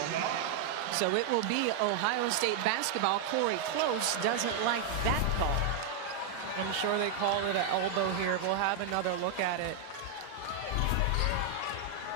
So it will be Ohio State basketball. Corey Close doesn't like that call. I'm sure they called it an elbow here. We'll have another look at it.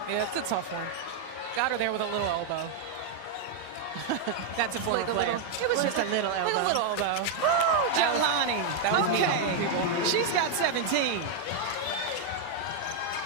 Yeah, it's a tough one. Got her there with a little elbow. That's a former Like a player. little- It was just a little elbow. Like a little elbow. Woo, Jelani. That was me, okay. people. She's got 17.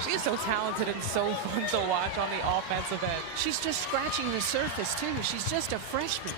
She is so talented and so fun to watch on the offensive end. She's just scratching the surface, too. She's just a freshman.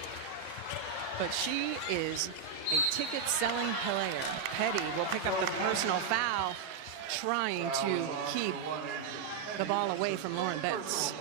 But she is a ticket-selling player. Petty will pick up the personal foul, trying to keep the ball away from Lauren Betts.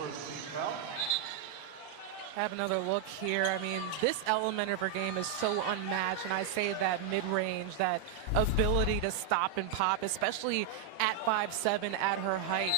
Have another look here. I mean, this element of her game is so unmatched, and I say that mid-range, that ability to stop and pop, especially at 5'7" at her height.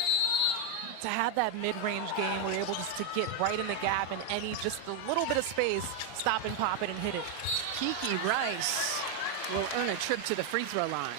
To have that mid-range game, we're able just to get right in the gap and just a little bit of space, stop and pop it and hit it. Kiki Rice will earn a trip to the free throw line.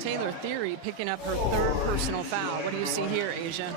Taylor Theory picking up her third personal foul. What do you see here, Asia?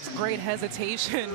It's great hesitation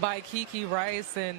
by Kiki Rice, and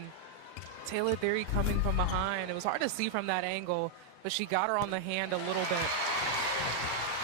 Taylor Theory coming from behind. It was hard to see from that angle, but she got her on the hand a little bit.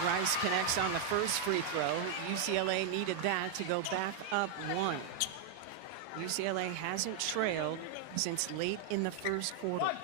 Rice connects on the first free throw. UCLA needed that to go back up 1. UCLA hasn't trailed since late in the first quarter.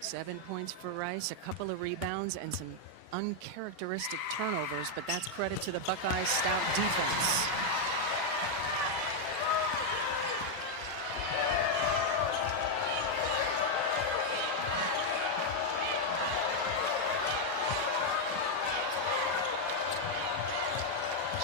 7 points for Rice, a couple of rebounds, and some uncharacteristic turnovers, but that's credit to the Buckeyes' stout defense.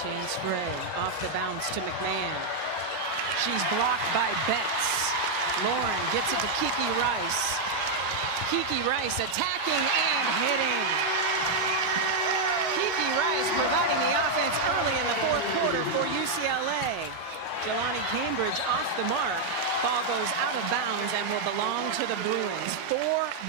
Chance Gray off the bounce to McMahon. She's blocked by Betts. Lauren gets it to Kiki Rice. Kiki Rice attacking and hitting. Kiki Rice providing the offense early in the fourth quarter for UCLA. Jelani Cambridge off the mark. Ball goes out of bounds and will belong to the Bruins. 4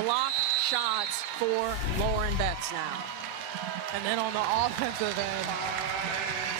block shots for Lauren Betts now. And then on the offensive end,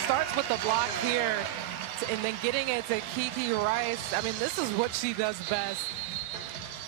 starts with the block here, and then getting it to Kiki Rice. I mean, this is what she does best.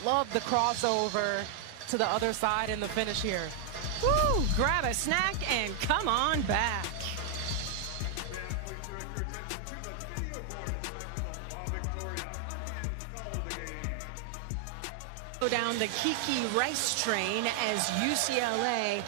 Love the crossover to the other side in the finish here. Woo! Grab a snack and come on back. Go down the Kiki Rice train as UCLA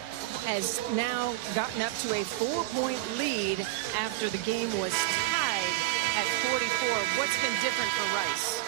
has now gotten up to a 4-point lead after the game was tied at 44. What's been different for Rice?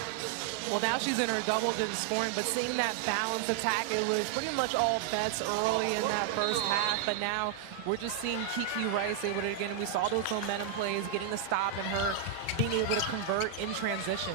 Well, now she's in her double-digit scoring, but seeing that balanced attack, it was pretty much all Betts early in that first half, but now we're just seeing Kiki Rice able to, again, we saw those momentum plays, getting the stop, and her being able to convert in transition.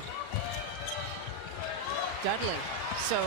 Dudley. So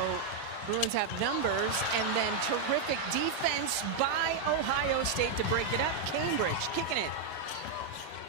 Bruins have numbers, and then terrific defense by Ohio State to break it up. Cambridge kicking it.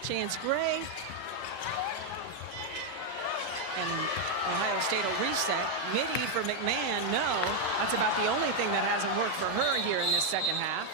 Chance Gray. And Ohio State will reset. Midi for McMahon. No, that's about the only thing that hasn't worked for her here in this second half.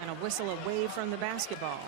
And a whistle away from the basketball.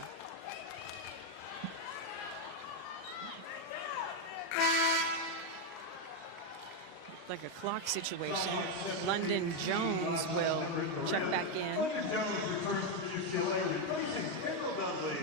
Like a clock situation. London Jones will check back in. London Jones returns to UCLA, replacing Kendall Dudley.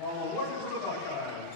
Paul Warden for the Buckeyes.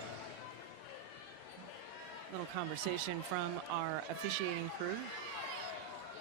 Little conversation from our officiating crew,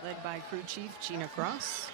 led by crew chief Gina Cross.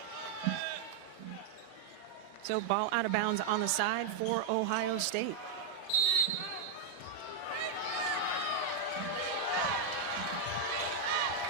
So ball out of bounds on the side for Ohio State.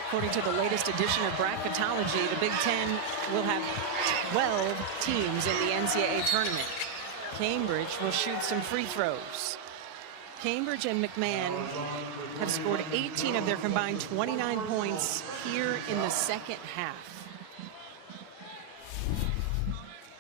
According to the latest edition of bracketology, the Big Ten will have 12 teams in the NCAA tournament. Cambridge will shoot some free throws. Cambridge and McMahon have scored 18 of their combined 29 points here in the second half.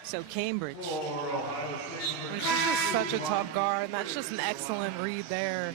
So Cambridge. I mean, she's just such a tough guard, and that's just an excellent read there.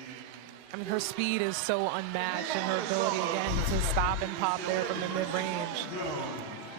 I mean, her speed is so unmatched, and her ability, again, to stop and pop there from the mid-range.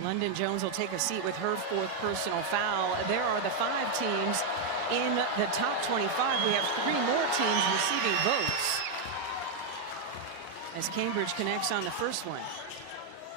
London Jones will take a seat with her 4th personal foul. There are the 5 teams in the top 25. We have 3 more teams receiving votes as Cambridge connects on the first one.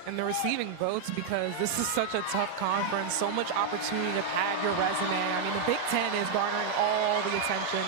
And the receiving votes, because this is such a tough conference, so much opportunity to pad your resume. I mean, the Big Ten is garnering all the attention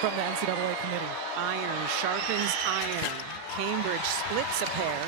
from the NCAA committee. Iron sharpens iron. Cambridge splits a pair.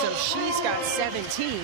So she's got 17,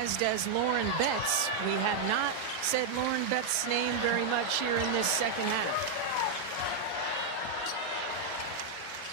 as does Lauren Betts. We have not said Lauren Betts' name very much here in this second half.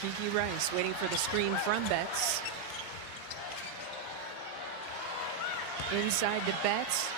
Kiki Rice waiting for the screen from Betts. Inside to Betts.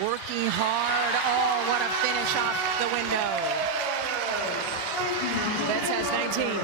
Working hard. Oh, what a finish off the window. Betts has 19.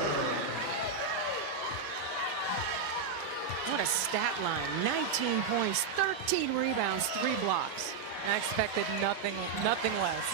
What a stat line. 19 points, 13 rebounds, 3 blocks. I expected nothing less.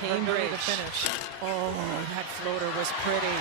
Cambridge to finish. Oh, that floater was pretty.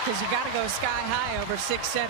Because you got to go sky high over 6'7".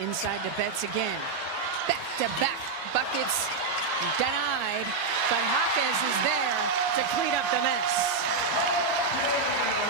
Inside to Betts again. Back-to-back buckets denied, but Hawkes is there to clean up the mess.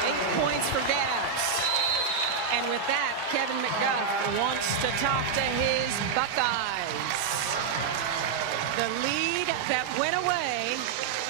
8 points for Gabs. And with that, Kevin McGuff wants to talk to his Buckeyes. The lead that went away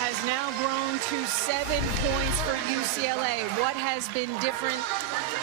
has now grown to 7 points for UCLA. What has been different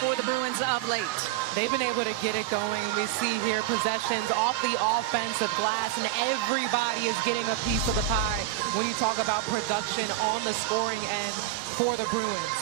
for the Bruins of late? They've been able to get it going. We see here possessions off the offensive glass, and everybody is getting a piece of the pie when you talk about production on the scoring end for the Bruins.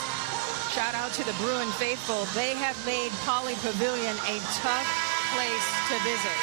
Shout out to the Bruin faithful. They have made Pauley Pavilion a tough place to visit.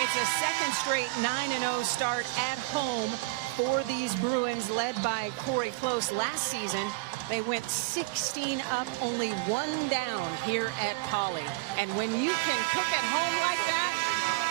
It's a second straight 9-0 start at home for these Bruins, led by Corey Close. Last season, they went 16 up, only 1 down here at Pauley. And when you can cook at home like that,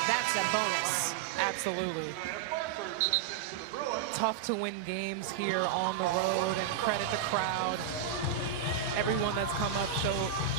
that's a bonus. Absolutely. Tough to win games here on the road, and credit the crowd. Everyone that's come up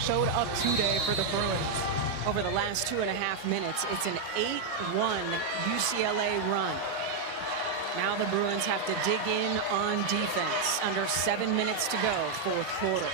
showed up today for the Bruins. Over the last 2.5 minutes, it's an 8-1 UCLA run. Now the Bruins have to dig in on defense. Under 7 minutes to go, fourth quarter.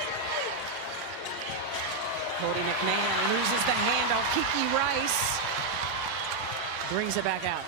Cody McMahon loses the handle. Kiki Rice brings it back out.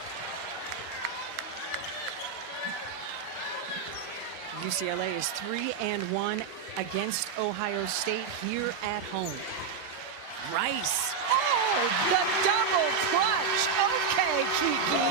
UCLA is 3-1 against Ohio State here at home. Rice. Oh, the double clutch. Okay, Kiki.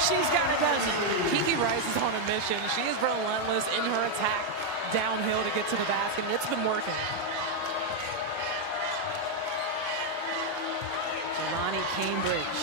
She's got a dozen. Kiki Rice is on a mission. She is relentless in her attack downhill to get to the basket, and it's been working. Jelani Cambridge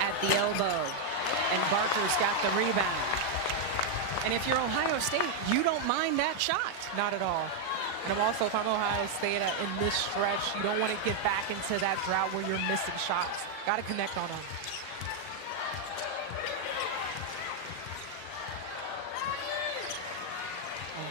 at the elbow, and Barker's got the rebound. And if you're Ohio State, you don't mind that shot. Not at all. And I'm also, if I'm Ohio State in this stretch, you don't want to get back into that drought where you're missing shots. Got to connect on them.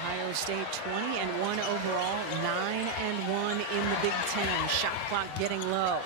Ohio State 20-1 overall, 9-1 in the Big Ten. Shot clock getting low.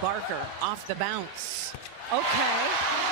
Barker off the bounce. Okay.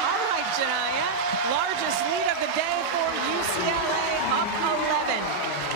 All right, Janaya. Largest lead of the day for UCLA, up 11.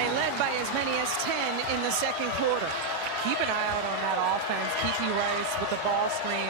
They led by as many as 10 in the second quarter. Keep an eye out on that offense. Kiki Rice with the ball screen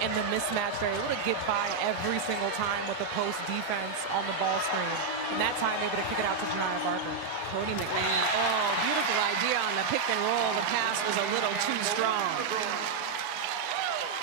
and the mismatch. They're able to get by every single time with the post defense on the ball screen. And that time, able to kick it out to Janaya Barker. Cody McMahon. Oh, beautiful idea on the pick and roll. The pass was a little too strong.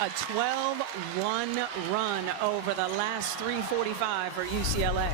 A 12-1 run over the last 3:45 for UCLA.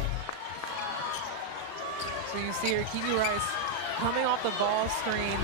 So you see here, Kiki Rice coming off the ball screen.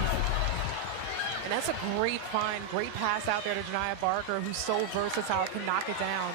And that's a great find, great pass out there to Janaya Barker, who's so versatile, can knock it down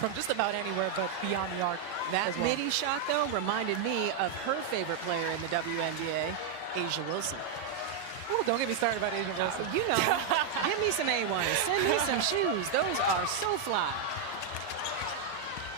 from just about anywhere but beyond the arc. That midi shot, though, reminded me of her favorite player in the WNBA, Asia Wilson. Oh, don't get me started about Asia Wilson. You know, give me some A1s, send me some shoes. Those are so fly.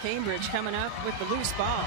Cambridge coming up with the loose ball.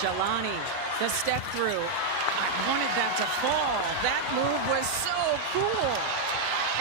Jelani, the step through. I wanted that to fall. That move was so cool.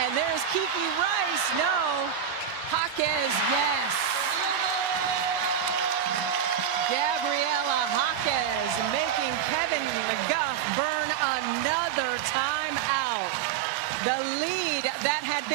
And there's Kiki Rice. No. Hawkes, yes. Gabriella Hawkes making Kevin McGuff burn another timeout.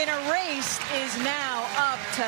been erased is now up to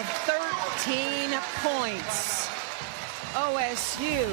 13 points. OSU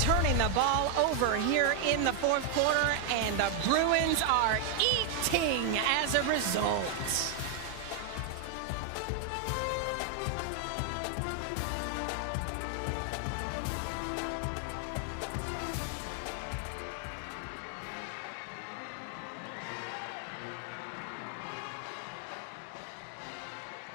turning the ball over here in the fourth quarter, and the Bruins are eating as a result.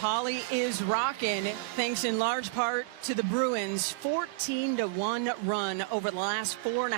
Poly is rocking, thanks in large part to the Bruins' 14-1 run over the last 4.5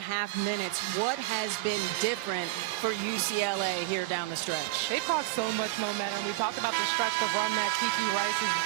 minutes. What has been different for UCLA here down the stretch? They've caused so much momentum. We talked about the stretch of run that Kiki Rice has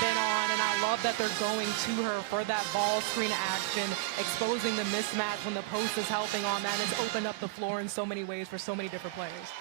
been on, and I love that they're going to her for that ball screen action, exposing the mismatch when the post is helping on that. And it's opened up the floor in so many ways for so many different players.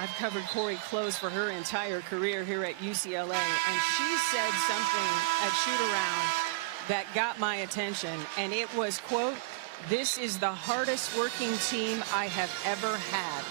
I've covered Corey Close for her entire career here at UCLA, and she said something at shoot-around that got my attention, and it was, quote, "This is the hardest working team I have ever had."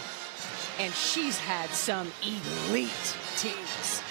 And she's had some elite teams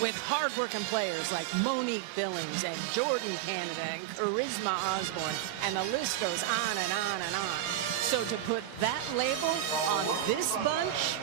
with hard-working players like Monique Billings and Jordan Canada and Charisma Osborne, and the list goes on and on and on. So to put that label on this bunch,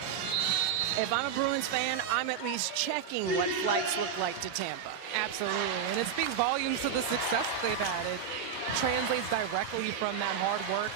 if I'm a Bruins fan, I'm at least checking what flights look like to Tampa. Absolutely, and it speaks volumes to the success they've had. It translates directly from that hard work.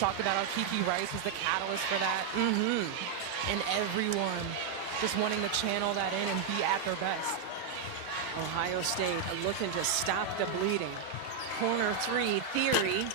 Talked about how Kiki Rice was the catalyst for that. And everyone just wanting to channel that in and be at their best. Ohio State looking to stop the bleeding. Corner three, Theory.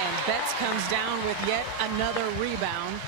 And Betts comes down with yet another rebound.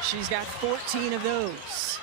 She's got 14 of those.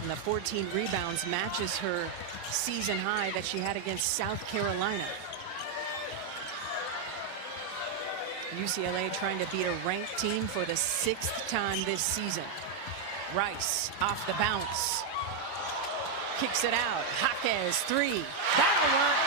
And the 14 rebounds matches her season high that she had against South Carolina. UCLA trying to beat a ranked team for the 6th time this season. Rice off the bounce. Kicks it out. Jaquez, three. That'll work.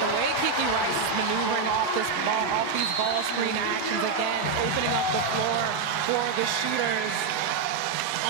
The way Kiki Rice is maneuvering off these ball screen actions, again, opening up the floor for the shooters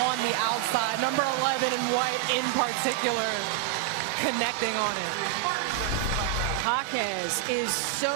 on the outside. Number 11 in white in particular, connecting on it. Jaquez is so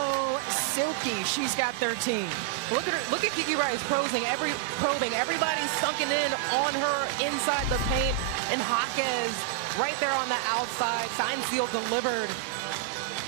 silky. She's got 13. Look at Kiki Rice probing. Everybody's sunken in on her inside the paint, and Jaquez right there on the outside. Sign seal delivered.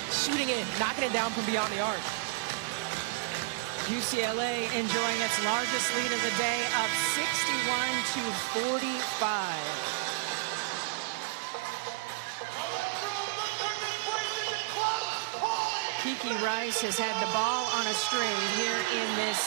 Shooting it, knocking it down from beyond the arc. UCLA enjoying its largest lead of the day, up 61-45. Kiki Rice has had the ball on a string here in this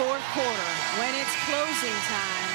fourth quarter. When it's closing time,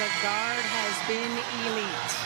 the guard has been elite.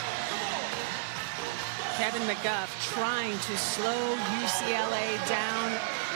Kevin McGuff trying to slow UCLA down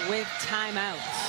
with timeouts.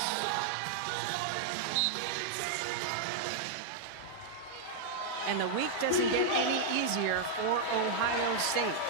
And the week doesn't get any easier for Ohio State.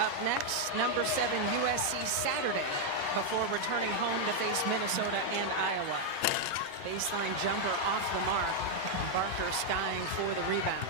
Up next, number 7 USC Saturday before returning home to face Minnesota and Iowa. Baseline jumper off the mark. Barker skying for the rebound.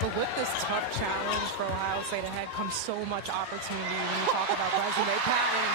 But with this tough challenge for Ohio State ahead comes so much opportunity when you talk about resume padding.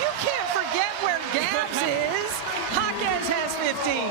You can't forget where Gabs is. Jaquez has 15.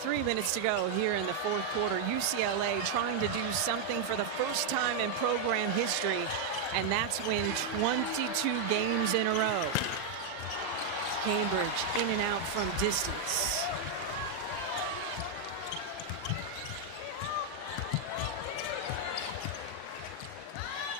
3 minutes to go here in the fourth quarter. UCLA trying to do something for the first time in program history, and that's win 22 games in a row. Cambridge in and out from distance.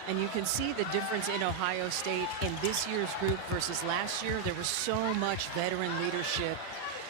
And you can see the difference in Ohio State in this year's group versus last year. There was so much veteran leadership.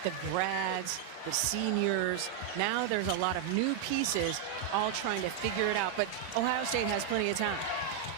The grads, the seniors. Now there's a lot of new pieces all trying to figure it out. But Ohio State has plenty of time.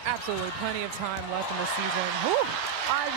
Absolutely plenty of time left in the season. Whew. I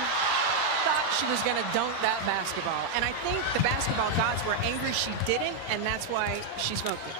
thought she was going to dunk that basketball. And I think the basketball gods were angry she didn't, and that's why she smoked it.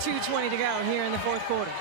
2:20 to go here in the fourth quarter.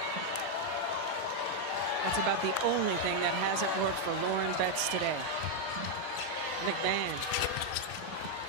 That's about the only thing that hasn't worked for Lauren Betts today. McMahon.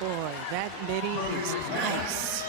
Boy, that midi is nice.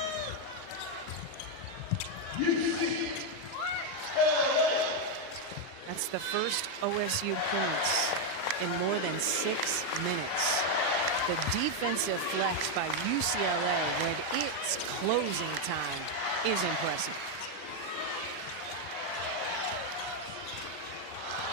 That's the first OSU points in more than 6 minutes. The defensive flex by UCLA when it's closing time is impressive.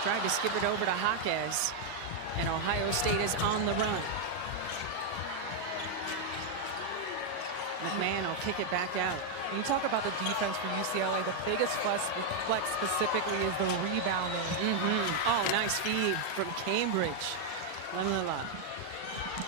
Tried to skip it over to Jaquez, and Ohio State is on the run. McMahon will kick it back out. When you talk about the defense for UCLA, the biggest flex specifically is the rebounding. Oh, nice feed from Cambridge. Lamela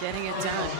getting it done.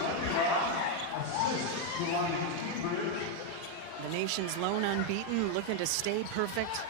The nation's lone unbeaten, looking to stay perfect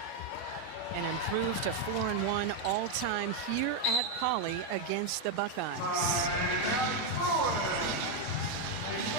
and improve to 4-1 all-time here at Pauley against the Buckeyes.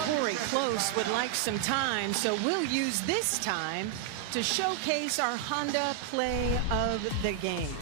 Corey Close would like some time, so we'll use this time to showcase our Honda play of the game.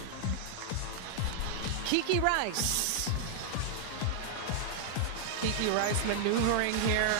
Kiki Rice. Kiki Rice maneuvering here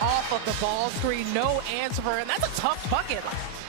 off of the ball screen. No answer for her, and that's a tough bucket.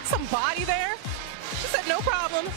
Some body there. She said no problem.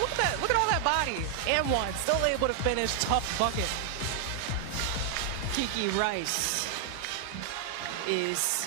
Look at that. Look at all that body. And one. Still able to finish. Tough bucket. Kiki Rice is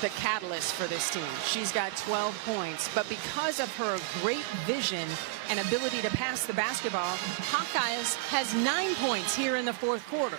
the catalyst for this team. She's got 12 points, but because of her great vision and ability to pass the basketball, Hawkeyes has 9 points here in the fourth quarter.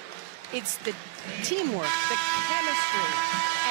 It's the teamwork, the chemistry,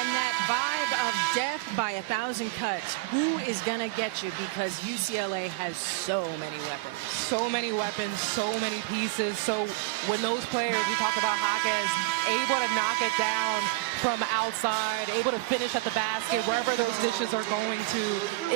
and that vibe of death by 1,000 cuts. Who is going to get you? Because UCLA has so many weapons. So many weapons, so many pieces. So when those players, we talk about Jaquez, able to knock it down from outside, able to finish at the basket, wherever those dishes are going to,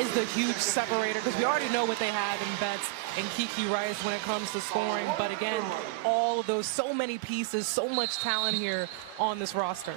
is the huge separator. Because we already know what they have in Betts and Kiki Rice when it comes to scoring. But again, all of those, so many pieces, so much talent here on this roster.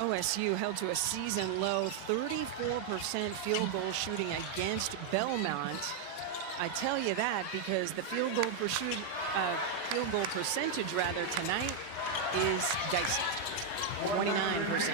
OSU held to a season low 34% field goal shooting against Belmont. I tell you that because the field goal percentage rather tonight is dicey. 29%.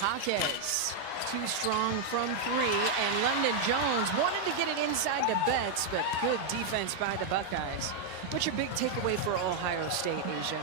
Jaquez, too strong from three, and London Jones wanted to get it inside to Betts, but good defense by the Buckeyes. What's your big takeaway for Ohio State, Asia?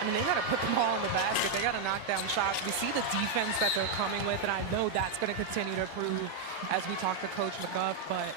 I mean, they got to put the ball in the basket. They got to knock down shots. We see the defense that they're coming with, and I know that's going to continue to improve as we talk to Coach McGuff. But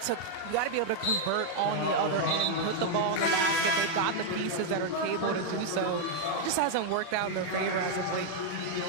so you got to be able to convert on the other end, put the ball in the basket. They've got the pieces that are capable to do so. It just hasn't worked out in their favor as of late.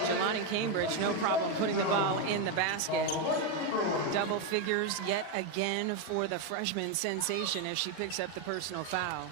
Jelani Cambridge, no problem putting the ball in the basket. Double figures yet again for the freshman sensation as she picks up the personal foul.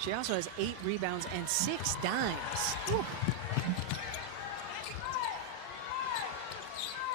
She also has 8 rebounds and 6 dimes. Whew.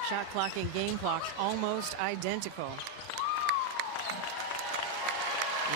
Shot clock and game clock almost identical.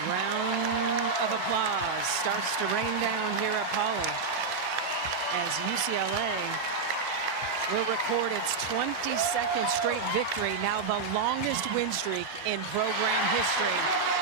Round of applause starts to rain down here at Pauley as UCLA will record its 22nd straight victory, now the longest win streak in program history.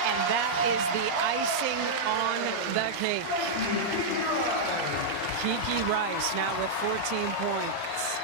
And that is the icing on the cake. Kiki Rice now with 14 points.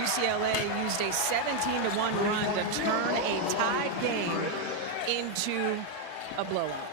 UCLA used a 17-1 run to turn a tied game into a blowout.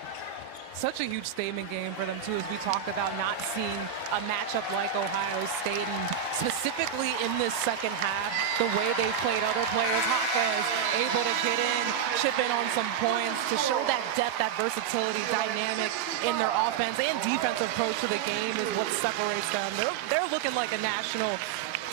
Such a huge statement game for them, too, as we talked about not seeing a matchup like Ohio State, and specifically in this second half, the way they played other players. Jaquez able to get in, chip in on some points to show that depth, that versatility, dynamic in their offense and defensive approach to the game is what separates them. They're looking like a national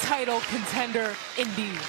title contender indeed.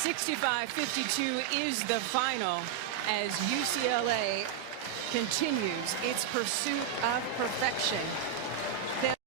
65-52 is the final as UCLA continues its pursuit of perfection